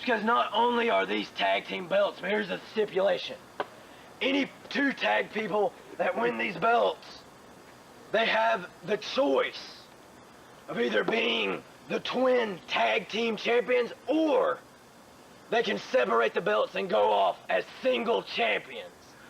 because not only are these tag team belts, but here's the stipulation. Any 2 tag people that win these belts, they have the choice of either being the twin tag team champions, or they can separate the belts and go off as single champions.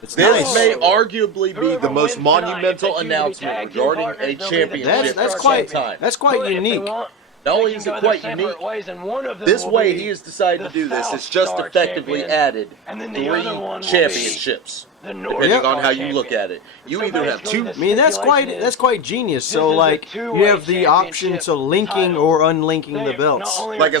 It's This nice. may arguably be Whoever the most wins tonight, monumental if they choose to be announcement tag team regarding partners, a they'll be the championship That's of quite all time. that's quite But if they unique. want, Not they only can is go it their quite separate unique, ways, and one of them this will way be he has decided to the do this. South It's just Star effectively champion, added and then 3 the other one will be championships. the North Depending Star on how you champion. look at it. You So either have basically 2 I mean, that's quite genius. So, like, you have the option to linking or unlinking the belts. Like I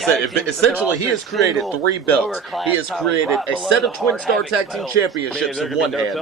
said, essentially he has created 3 belts. He has created a set of Twin Star Tag Team Championships in one hand,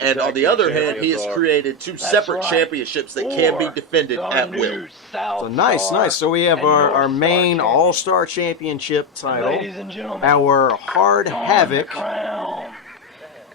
and on the other hand, he has created 2 separate championships that can be defended at will. So nice. So we have our main All-Star Championship title, Ladies and gentlemen, our Hard Havoc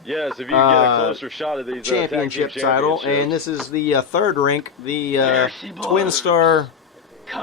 Yes, if you can get a closer shot of these Championship title, and this is the 3rd rank, the Twin Star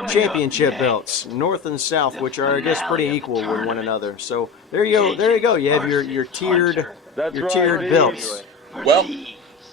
Championship belts, North and South, which are, I guess, pretty equal with one another. So there you go. You have your tiered belts. Well,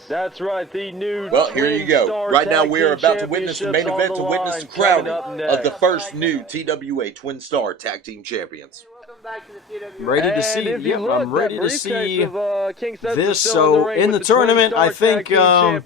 that's right, the new here you go. Right now we are about to witness the main event, to witness the crowning of the first new TWA Twin Star Tag Team Champions. I'm ready to see. Yep, I'm ready to see this. this. So in the tournament, I think John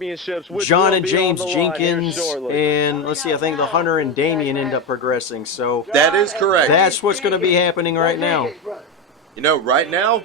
and James Jenkins and let's see, I think the Hunter and Damien end up progressing. So That is correct. that's what's going to be happening right now. You know, right now,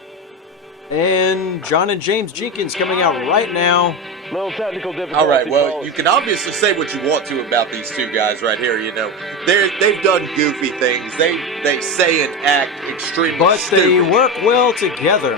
And John and James Jenkins coming out right now. Little technical difficulty. all right, well, folks. you can obviously say what you want to about these 2 guys right here. You know, they've done goofy things. They say and act extremely But stupid. they work well together.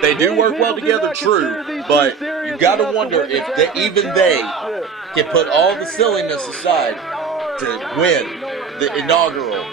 They do work well together, true, but you got to wonder if even they can put all the silliness aside to win the inaugural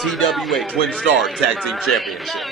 TWA Twin Star Tag Team Championship.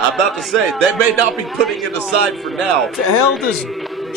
I'm about to say, they may not be putting it aside for now. What the hell does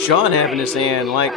John have in his hand? Like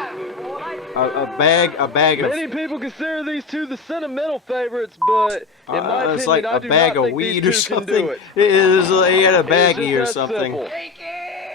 a bag of. Many people consider these 2 the sentimental favorites, but in my opinion, it's like I a do bag not of think weed these or 2 can do something. it. He had a It's baggie or just that something. simple.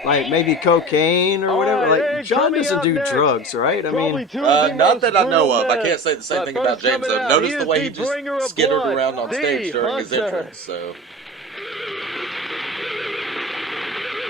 Like maybe cocaine or whatever. All right, Like John coming doesn't up do next, drugs, right? I Probably mean, 2 of the Not most that I know brutal of. I men. can't say the same But thing about first James, coming though. out, Notice he the is way he the bringer of just skittered blood, around on the stage during his Hunter. entrance, so.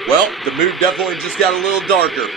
Well, the mood definitely just got a little darker.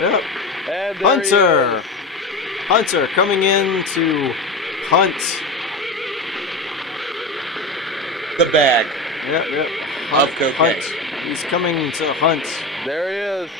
yep. And there he is. Hunter coming in to hunt. The bag Yep. of cocaine. Hunt. He's coming to hunt. There he is.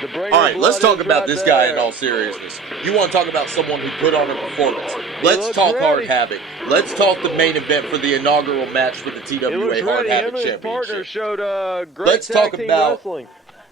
The bringer All right, of let's blood talk is about right this guy there. in all seriousness. You want to talk about someone who put on a performance. Let's looks talk Hard ready. Havoc. Let's talk the main event for the inaugural match for the He TWA looks Hard ready. Him Havoc and his partner Championship. showed great Let's tag talk team about- wrestling.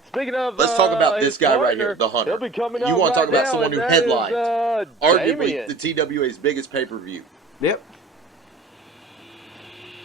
Speaking of, Let's talk about his this guy right here, partner, the Hunter. he'll be coming You out want to right talk about now, someone who and that is, headlined arguably Damien. the TWA's biggest pay-per-view. Yep.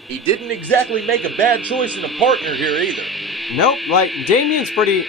He didn't exactly make a bad choice in a partner here either. Nope. Like Damien's pretty.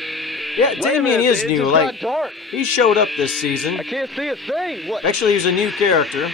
Yeah, Wait a Damien minute, is it new. just Like got dark. he showed up this season. I can't see a thing. What? Actually, he's a new character.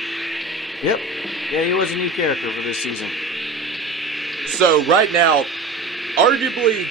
Yep. Yeah, he was a new character for this season. So right now, arguably,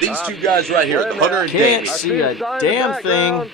these 2 guys right here, wait a the minute. Hunter and Can't Damien. see a sign in the damn thing. background.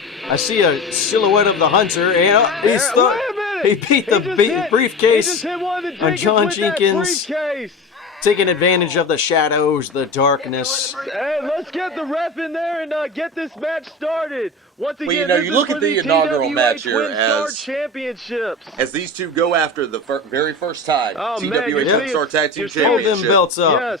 I see a silhouette of the Hunter, and Wait a minute. he beat the He just hit- briefcase He just hit one of the on John with that Jenkins. briefcase. taking advantage of the shadows, the darkness. Hey, let's get the ref in there and get this match started. Once again, Well, you know, this you is look for at the the inaugural TWA match here Twin Star as- Championships. As these 2 go after the very first time Oh, man, TWA you Twin see Star it. Tag Team You see it. Hold them Championship. belts up. Yes,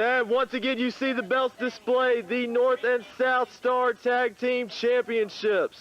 and once again, you see the belts displayed, the North and South Star Tag Team Championships.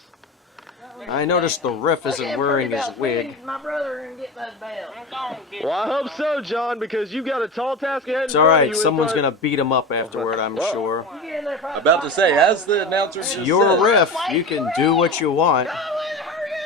I noticed the ref isn't wearing his wig. My brother and get those bells. Well, I hope so, John, because you've got a tall task ahead. It's all right. Someone's gonna beat him up afterward, I'm sure. You get in there, fight. About to say, as the announcer just You're a said, ref. You can do what you want.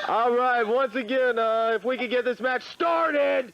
All right, once again, if we can get this match started.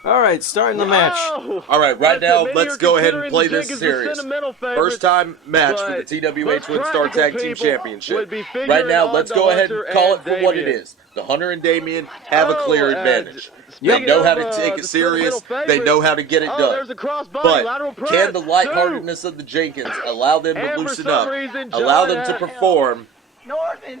All right, starting the match. Oh! All right, right now, Many let's are go ahead and considering play the this Jenkins series. the sentimental favorites, First time match for the but TWA most Twin Star practical Tag Team people Championship. would be figuring Right now, on let's the go ahead Hunter and call it and for what it Damien. is. The Hunter and Damien have a clear advantage. They speaking know how of, to take it the serious. sentimental They know favorites, how to get it oh, done. there's a crossbody, lateral But press, can the lightheartedness of the Jenkins allow them to And for loosen some up, reason, allow John them to had- perform? North and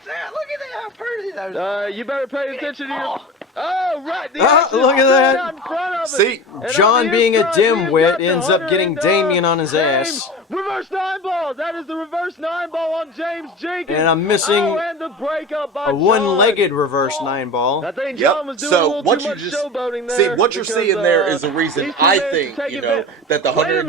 south. Look at that, how pretty those are. You better pay attention to your... Oh, right. The Oh, action look at is that. out in front of us. See, And on John the being a inside, we've dimwit got the ends up Hunter getting and, Damien on his James. ass. Reverse 9-ball. That is the reverse 9-ball on James Jenkins. And I'm missing Oh, and the breakup by A John. one-legged reverse 9-ball. I think John was Yep. doing a So little what too you much just showboating there. see, what you're because, seeing there is the these reason two I men think take that the Wait a Hunter and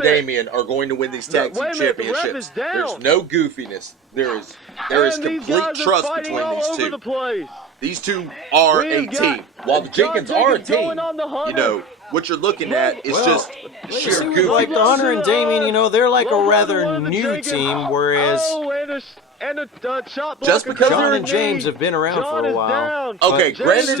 minute. Damien are going to win these tag team Wait a minute, the ref championships. is down. There's no goofiness. There is And these complete guys are trust fighting between all these over two. the place. These two are a We've got team. While the John Jenkins are a Jenkins going team, on the Hunter. you know what you're looking at is Well, just sheer See, goofiness. like the Hunter and Damien, you know, they're like a Well, rather one of the new Jenkins- team, whereas Oh, and a chop block Just because across John the and James knee. have been around John for a is while. down. Okay, James granted-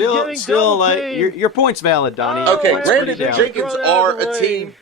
is getting Still, double like teamed. your point's valid, Donnie. Oh, Okay, Points granted, pretty the down. Jenkins Throw that out are of the a ring. team.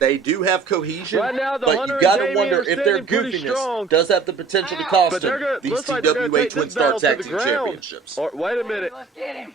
They do have cohesion, Right now, the but Hunter you and got to Damien wonder are if their standing pretty goofiness strong. does have the potential to cost But they're them gonna, these looks like they're gonna TWA take Twin this Star battle to Tag the Team ground. Championships. Or, wait a minute. Let's get him.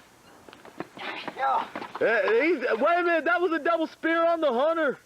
Wait a minute. That was a double spear on the Hunter.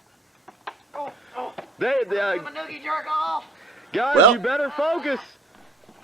Oh, oh. They, I'm a noogie jerk off. guys, Well- you better focus.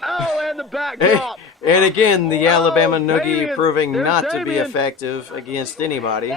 Oh, and the back Hey, drop. and again, the Alabama Noogie Damien. proving There's not to be Damien. effective against anybody.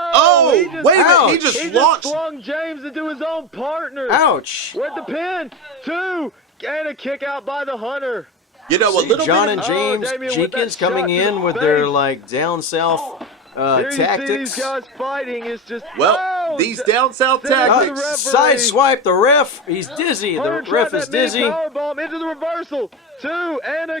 Oh, wait a minute, he just launched. flung James into his own partner. Ouch! With the pin. 2. And a kick out by the Hunter. You know, a See, little John bit. and Oh, James Damien with Jenkins that coming shot to in the with their face. like down south Here you see tactics. these guys fighting. It's just Well, oh, these down south send it to the tactics. referee. Sideswipe the ref. He's dizzy. The Hunter ref tried is that mini dizzy. powerbomb into the reversal. 2 and a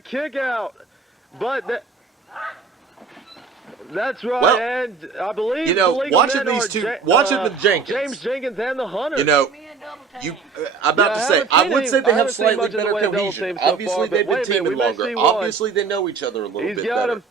kick out. But that's right, Well, and I believe you know, the legal watching men these are two- watching the Jenkins. James Jenkins and the Hunter. You know, Me and double team. I'm about Yeah, to I say, haven't I seen would him- say I they have haven't seen slightly much in the better way of double cohesion. teams so Obviously, far, but they've wait been a minute, we teaming may longer. see one. Obviously, they know each other a little He's bit got better. him.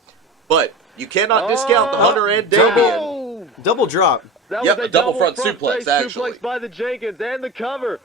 But you cannot discount the Hunter and Damien. Oh, Double drop. that Yep, was a double front face suplex, actually. suplex by the Jenkins and the cover.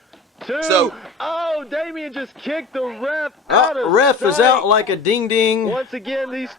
2. So- oh, Damien just kicked the ref out of Ref is sight. out like a ding ding. Once again, these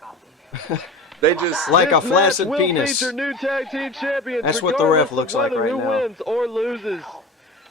They just Like a this match flaccid will penis. feature new tag team champions. That's what the ref regardless of looks like whether right who now. wins or loses.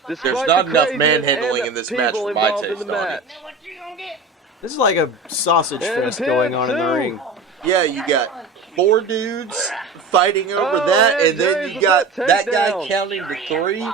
There's Despite not the enough craziness manhandling and in this the match people for my involved in taste the on it. match. Now what you gonna get? This is like a sausage And the fest pin, going on in the too. ring. Yeah, you got 4 dudes fighting over Oh, that, and and then James you with got that that guy takedown. counting to 3.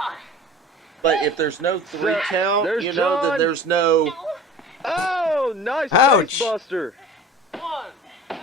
But if there's no 3 So, count, there's you know, John. then there's no. Oh, nice Ouch. face buster. 1, 2.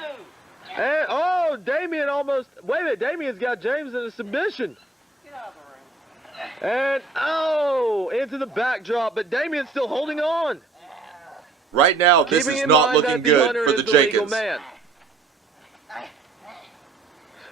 And oh, Damien almost. Wait a minute, Damien's got James in a submission. Get out of the ring. And oh, into the backdrop, but Damien's still holding on. Right now, this Keeping is in not mind looking that the good Hunter for is the legal Jenkins. man.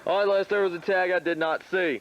Oh, unless there was a tag I did not see.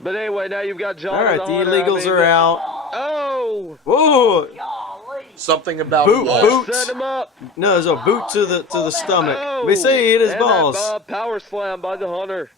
But anyway, now you've got John. All right, and the Hunter. illegals are out. Oh, Whoa! Golly. Something about Boot, Walsh. boot. set him up. No, there's a boot to the stomach. Oh, We say he hit his and balls. That, power slam by the Hunter.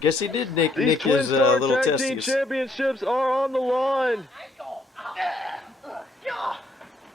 Guess he did nick These Twin his Star little Tag Team testes. Championships are on the line.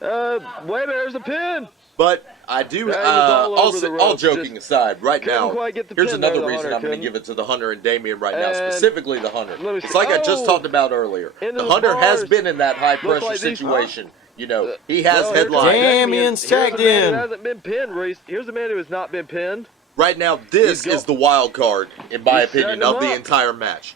Wait a minute, there's a pin. But I do, Yeah, he was all over the all ropes, joking just aside, right couldn't now, quite get the here's pin there, another the reason Hunter I'm going to couldn't. give it to the Hunter and Damien right now, And specifically the Hunter. let me It's see. like I just Oh! talked about earlier. Into The the Hunter has bars. been in that high-pressure like these- situation. You know, he has Well, here comes headlined. Damien's Here's a tagged man in. who hasn't been pinned, Reese. Here's a man who has not been pinned. Right now, this He's is the wild card, in my He's opinion, setting him of the up. entire match.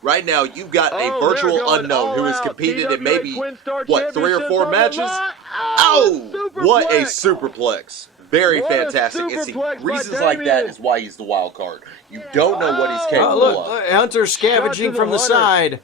Right now, you've got a Oh, virtual they're going unknown who all has out. competed in TWA maybe, Twin Star 3 or Championships 4 on the matches. line. Oh, what a superplex. superplex. Very What a fantastic. And see, superplex by reasons like that Damien. is why he's the wild card. You don't know what he's Oh, capable Oh, look, of. Hunter scavenging Shot to from the the Hunter. side.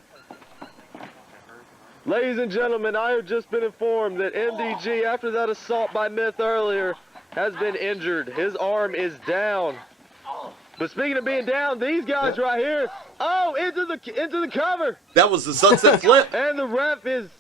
Ladies and gentlemen, I have just been informed that MDG, after that assault by Myth earlier, has been injured. His arm is down. But speaking of being down, these guys right here, oh, into the cover, That was the sunset flip. and the ref is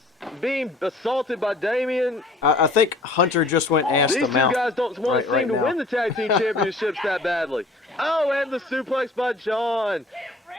being assaulted by Damien. I think Hunter just went ass These to two mouth. guys don't want to right seem to now. win the tag team championships that badly. Oh, and the suplex by John.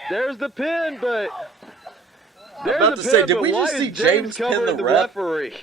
There's the pin, but there's about the to pin, say, did but we why just is see James pin covering the the ref? referee?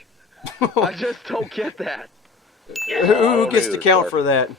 I just don't get that. Who gets to count for that?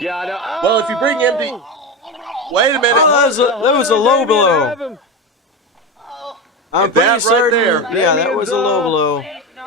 Yeah, I know. Oh! Well, if you bring MD... Wait a minute. Oh, that was a low blow. I'm And that pretty right certain. there. Yeah, that was a low blow.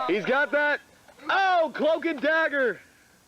He's got that. Oh, cloak and dagger.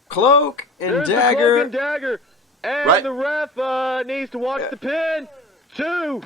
Cloak and There's dagger. the cloak and dagger. And Right. the ref needs to watch the pin. 2.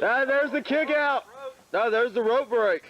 There's the kick out. No, there's the rope break.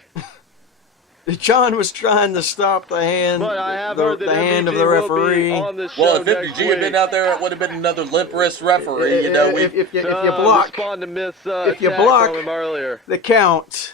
John was trying to stop the hand, But I have the, heard that the hand of MDG the will be referee. on the show Well, if next MDG had been week. out there, it would have been another limp wrist referee. You know, if you block respond to Miss if you attack block- on him earlier. the count,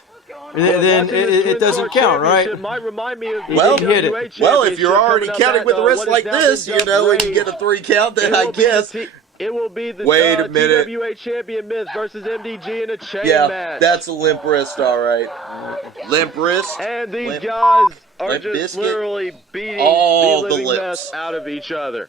then Watching this it Twin doesn't Star count, right? Championship Might remind me of the Well, TWA hit it. well, if you're championship already coming up counting at, with a wrist what is like now this, been you know, and you dubbed get a 3 count, then It I will be the guess. It will be the Wait a minute. TWA champion Myth versus MDG in a chain Yeah, match. that's a limp wrist, all right. Limp wrist. And these Limp- guys are Limp just Bizkit. literally beating All the the living lips. mess out of each other.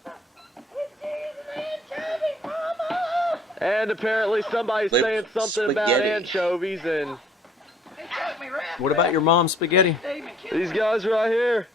And apparently somebody's Limp saying something about spaghetti. anchovies, and What about your mom's spaghetti? these guys right here.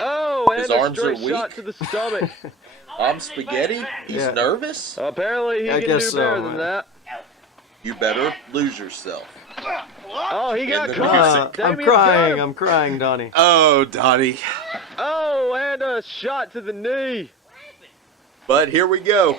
Oh, and His a arms are straight shot weak. to the stomach. I'm spaghetti? He's Yeah. nervous? Apparently he I can do guess so, better than right. that. You better lose yourself. Oh, he got the caught. I'm Damien's got crying. him. I'm crying, Donnie. Oh, Donnie. Oh, and a shot to the knee. But here we go.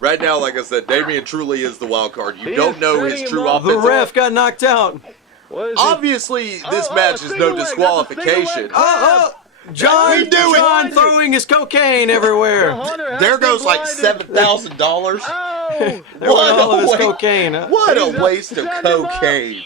Right now, like I said, Damien truly is the wild card. You He don't is know setting his him true up. The offensive. ref got knocked out. What is Obviously, this Oh, match is single no leg. That's a disqualification. single leg. Oh, John! We do it. John throwing his cocaine The everywhere. Hunter has There been goes like blinded. $7,000. Oh, There went What all of a his waste. cocaine. Huh? What He's a up. waste of Send him up. cocaine.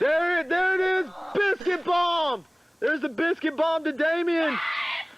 there it is. Biscuit bomb. There's the biscuit bomb to Damien.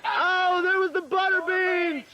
Oh, there was the butter beans.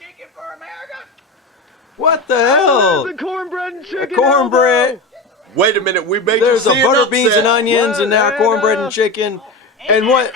What the Oh, hell? there's the cornbread and chicken. Cornbread. elbow. Wait a minute, we made There's you a see an butter beans upset. and onions, and now Well, cornbread and, and chicken. And what?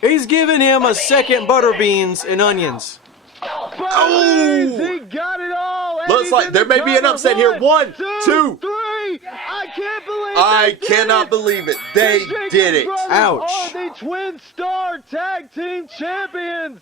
He's giving him a second butter beans and onions. Butter beans. He got it all. and Looks he's like in there the may be an cover. upset here. One, 2, two. 3. I can't believe I they did cannot it. believe it. They The Jenkins did it. brothers Ouch. are the Twin Star Tag Team Champions.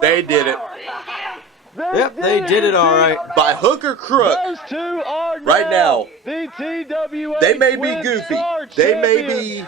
They did it. Yep, they did it all right. By hook or crook. Those two are Right now, the TWA They may be Twin goofy. Star They may champions. be.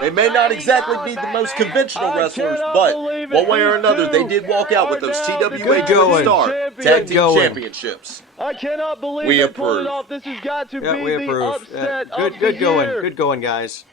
They may not exactly be the most conventional I wrestlers, cannot but believe it. one way or These another, they two did walk out with are those now the TWA Good Twin going. Star Champions. Tag Team going. Championships. I cannot believe We they pulled approve. it off. This has got to Yeah, be we the approve. upset Good, of good the going. year. Good going, guys.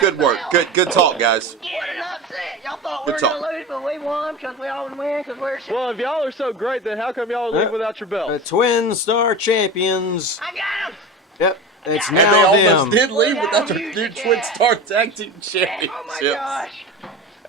Good work. Good talk, guys. What an upset. Y'all thought Good we were talk. going to lose, but we won because we always win because we're Well, if y'all are so great, then how come y'all leave without your The belts? Twin Star Champions. I got him. Yep, it's And they now almost them. did leave without their new Twin Star Tag Team Oh my Championships. gosh.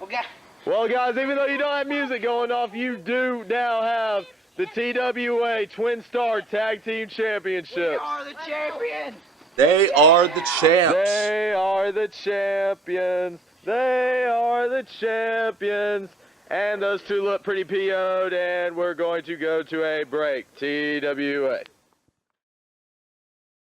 We got Well, guys, even though you don't have music going off, you do now have the TWA Twin Star Tag Team we Championships. are the champions. They are the champs. They are the champions. They are the champions. And those two look pretty PO'd, and we're going to go to a break. TWA.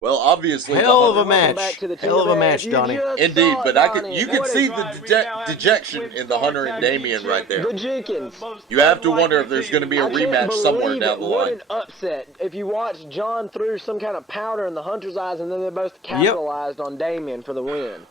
Well, obviously, Hell of the a match. Hell of a match, Donnie. Indeed, but you can see the dejection in the Hunter and Damien right there. The Jenkins. You have to wonder if there's going to be a I can't rematch somewhere believe down the it. What line. an upset. If you watch, John threw some kind of powder in the Hunter's eyes, and then they both capitalized on Damien for the win.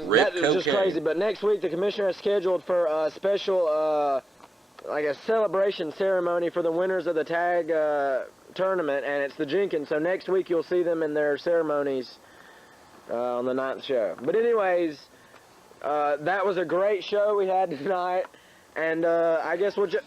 Rip That was just cocaine. crazy. But next week, the commissioner has scheduled for a special, like a celebration ceremony for the winners of the tag tournament, and it's the Jenkins. So next week, you'll see them in their ceremonies on the 9th show. But anyways, that was a great show we had tonight, and I guess we'll just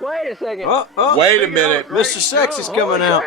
wait a second. Oh, Wait a minute. Mr. Sexy's coming out.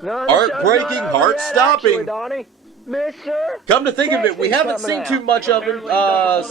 Heart-breaking, heart-stopping. Donnie. Mister. Come to think of it, we Sexy's haven't coming seen out. too much of him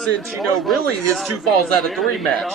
since, really his 2 falls out of 3 match.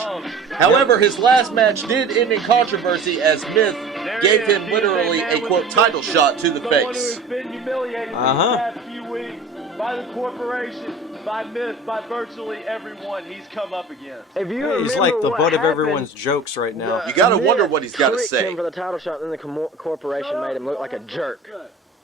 However, his last match did end in controversy as Myth gave him literally a, quote, title shot to the face. Who's been humiliated these past few weeks by the corporation, by Myth, by virtually everyone he's come up against. If you He's like the butt of everyone's jokes right now. You gotta wonder what he's got to say. Him for the title shot, then the corporation made him look like a jerk.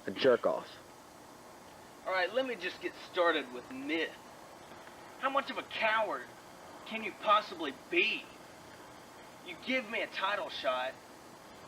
A jerk off. All right, let me just get started with Myth. How much of a coward can you possibly be? You give me a title shot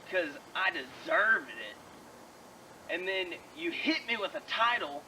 because I deserved it, and then you hit me with a title,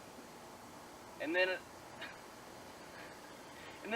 and then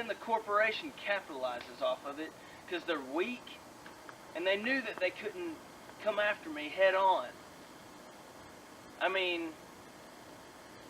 the corporation capitalizes off of it because they're weak, and they knew that they couldn't come after me head on. I mean,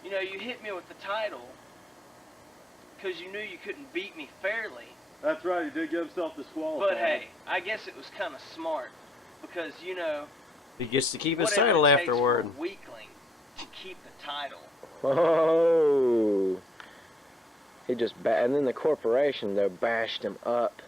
you know, you hit me with the title because you knew you couldn't beat me fairly. That's right, he did get himself disqualified. But hey, I guess it was kind of smart because, you know, He gets to keep his whatever title it takes afterward. for a weakling to keep the title. Oh. He just and then the corporation though bashed him up.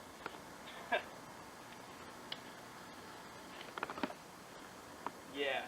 Yeah.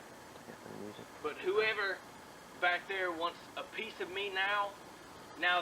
But whoever back there wants a piece of me now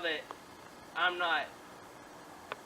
that I'm not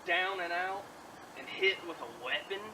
down and out and hit with a weapon,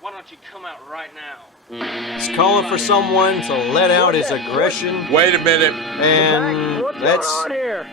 why don't you come out right now? He's calling for someone to let out his aggression. Wait a minute. And What's that's going on here?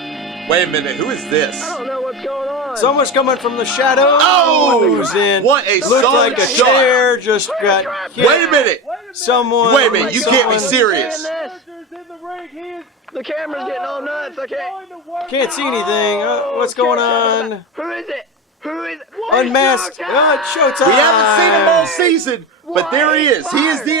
Wait a minute. Who is this? I don't know what's going on. someone's coming from the shadows. Oh! And What a looked solid like a shot. chair just got hit. Wait a minute. Someone. Wait a minute. You can't be serious. The camera's getting all nuts. I Can't see anything. What's going on? Who is it? Who is it? Unmasked. It's showtime. We haven't seen him all season, but there he is. He is the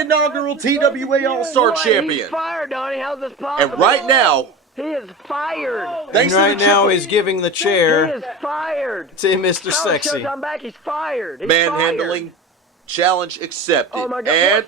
inaugural TWA All-Star He's champion. fired, Donnie. How's this possible? And right now, he is fired. thanks And right to the now triple he's giving the He chair is fired. to Mr. Now Sexy. Showtime back. He's fired. He's manhandling challenge accepted. Oh my God. And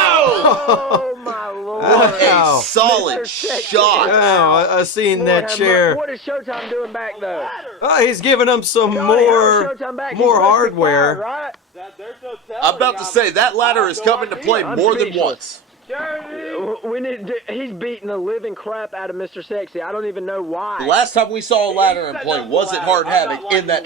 Oh my Lord. what Wow. a solid Mr. Sexy. shot. Oh, I seen that chair. What is Showtime doing back though? Oh, he's giving him some Donnie, how's more Showtime back? He's more supposed to be hardware. fired, right? I'm about to say that ladder is coming to play I'm more than speechless. once. We need. He's beating the living crap out of Mr. Sexy. I don't even know why. The last time we saw a ladder in play was at Hard Havoc in that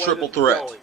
triple threat.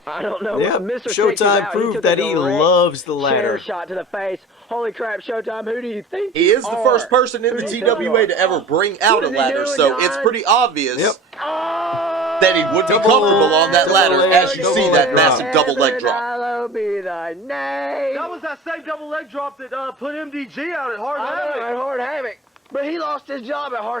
I don't know. Yep, Mr. Sexy's Showtime out. proved took that a he direct loves the chair ladder. shot to the face. Holy crap, Showtime! Who do you think He is the you first are? person in the Who do you think you TWA are? to ever bring out a is he ladder, doing, so John? it's pretty obvious Yep. that he would be comfortable on that ladder as you see that massive double leg drop. Hallowed be thy name. That was that same double leg drop that put MDG out at Hard I know, Havoc. at Hard Havoc. But he lost his job at Hard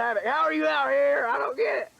Havoc. How are you out here? I don't get it.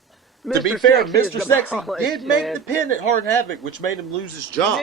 To be Mr. fair, Sexy is Mr. Sexy demolished, did make man. the pin at Hard Havoc, which made him lose his job.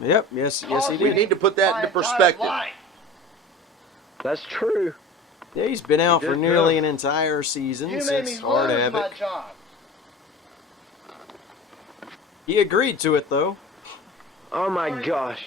Yep, yes, he We did. need to put that into perspective. That's true. Yeah, he's been out He for did nearly good. an entire season since Hard Havoc. He agreed to it though. Oh my gosh.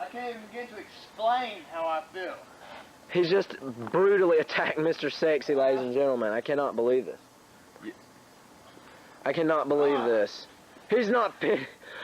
I can't even begin to explain how I feel. He's just brutally attacked Mr. Sexy, ladies and gentlemen. I cannot believe this. I cannot believe this. He's not fit.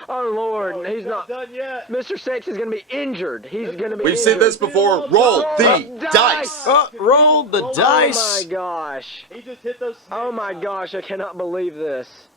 Oh Lord, he's not. done yet. Mr. Sexy's gonna be injured. He's gonna be We've seen injured. this before. Roll the dice. Rolled the dice. Oh my gosh. He just hit those. Oh my gosh, I cannot believe this.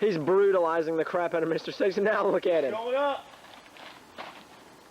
He's brutalizing the crap out of Mr. Sexy. Now look at him. Going up.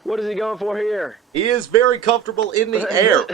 What is he going for here? He is very comfortable in the air.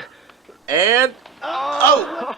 And, oh!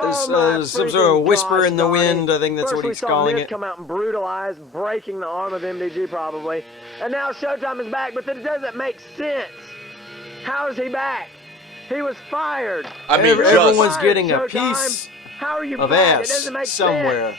There's my some sort of whisper freaking in the gosh, wind. I think that's First what we he's saw calling Myth it. come out and brutalize, breaking the arm of MDG probably. And now Showtime is back, but that doesn't make sense. How is he back? He was fired. I mean, Everyone's just, getting a Showtime. piece How are you of back? It ass doesn't make somewhere.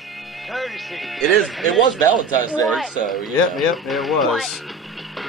sense. it was Valentine's Day, so, you know. Yep, it was.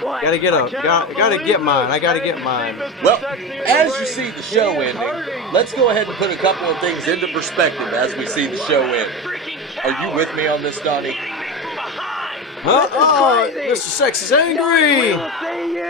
What? Gotta get up. Gotta get mine. I gotta get mine. Well, as you see the show ending, let's go ahead and put a couple of things into perspective as we see the show end. Are you with me on this, Donnie? Huh? Oh, crazy. Mr. Sexy's angry.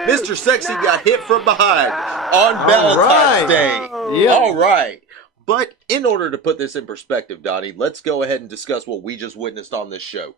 Mr. Sexy got hit from behind on Valentine's Day. Yep. All right. But in order to put this in perspective, Donnie, let's go ahead and discuss what we just witnessed on this show.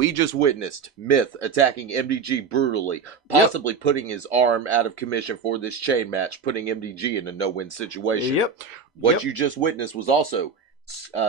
We just witnessed Myth attacking MDG brutally, possibly putting his arm out of commission for this chain match, putting MDG in a no-win situation. Yep. What you just witnessed was also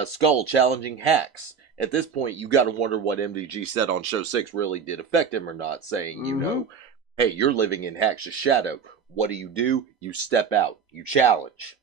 Skull challenging Hacks. At this point, you got to wonder what MDG said on Show 6 really did affect him or not, saying, you know, hey, you're living in Hacks' shadow. What do? You step out. You challenge.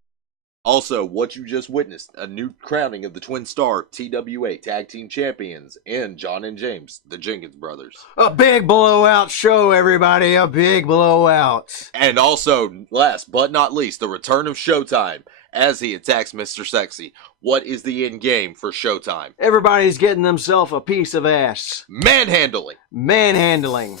Also, what you just witnessed, a new crowning of the Twin Star TWA Tag Team Champions and John and James, the Jenkins brothers. A big blowout show, everybody. A big blowout. And also, last but not least, the return of Showtime as he attacks Mr. Sexy. What is the end game for Showtime? Everybody's getting themselves a piece of ass. Manhandling. Manhandling.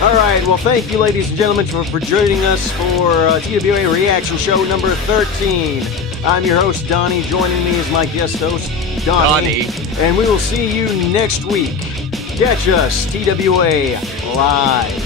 All right, well, thank you, ladies and gentlemen, for joining us for TWA Reaction Show number 13. I'm your host, Donnie. Joining me is my guest host, Donnie. And we will see you next week. Catch us, TWA Live.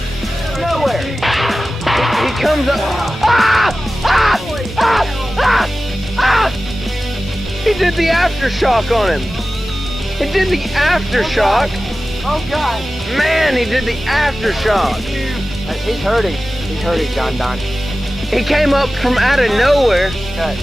Nowhere. He comes up. He did the aftershock on him. He did the aftershock. Oh, God. Man, he did the aftershock. He's hurting. He's hurting, Don. He came up from out of nowhere. Hey,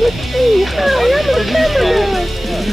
look at me. Hi, I'm the camera guy.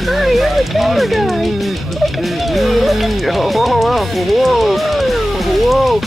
Hi, I'm the camera guy. Look at me. Whoa.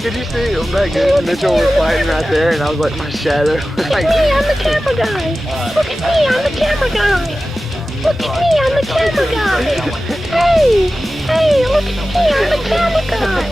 Did you see him back there? Mitchell was fighting right there, and I was like my shadow. Look at me, I'm the camera guy. Look at me, I'm the camera guy. Look at me, I'm the camera guy. Hey, look at me, I'm the camera guy.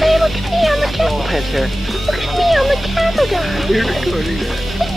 Hey, look at me, I'm the camera guy. Look at me, I'm the camera guy. You're recording that. Look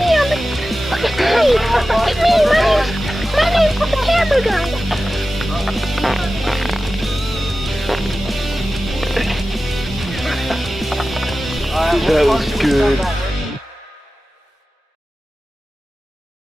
at me, look at me, my name's the camera guy. That was good.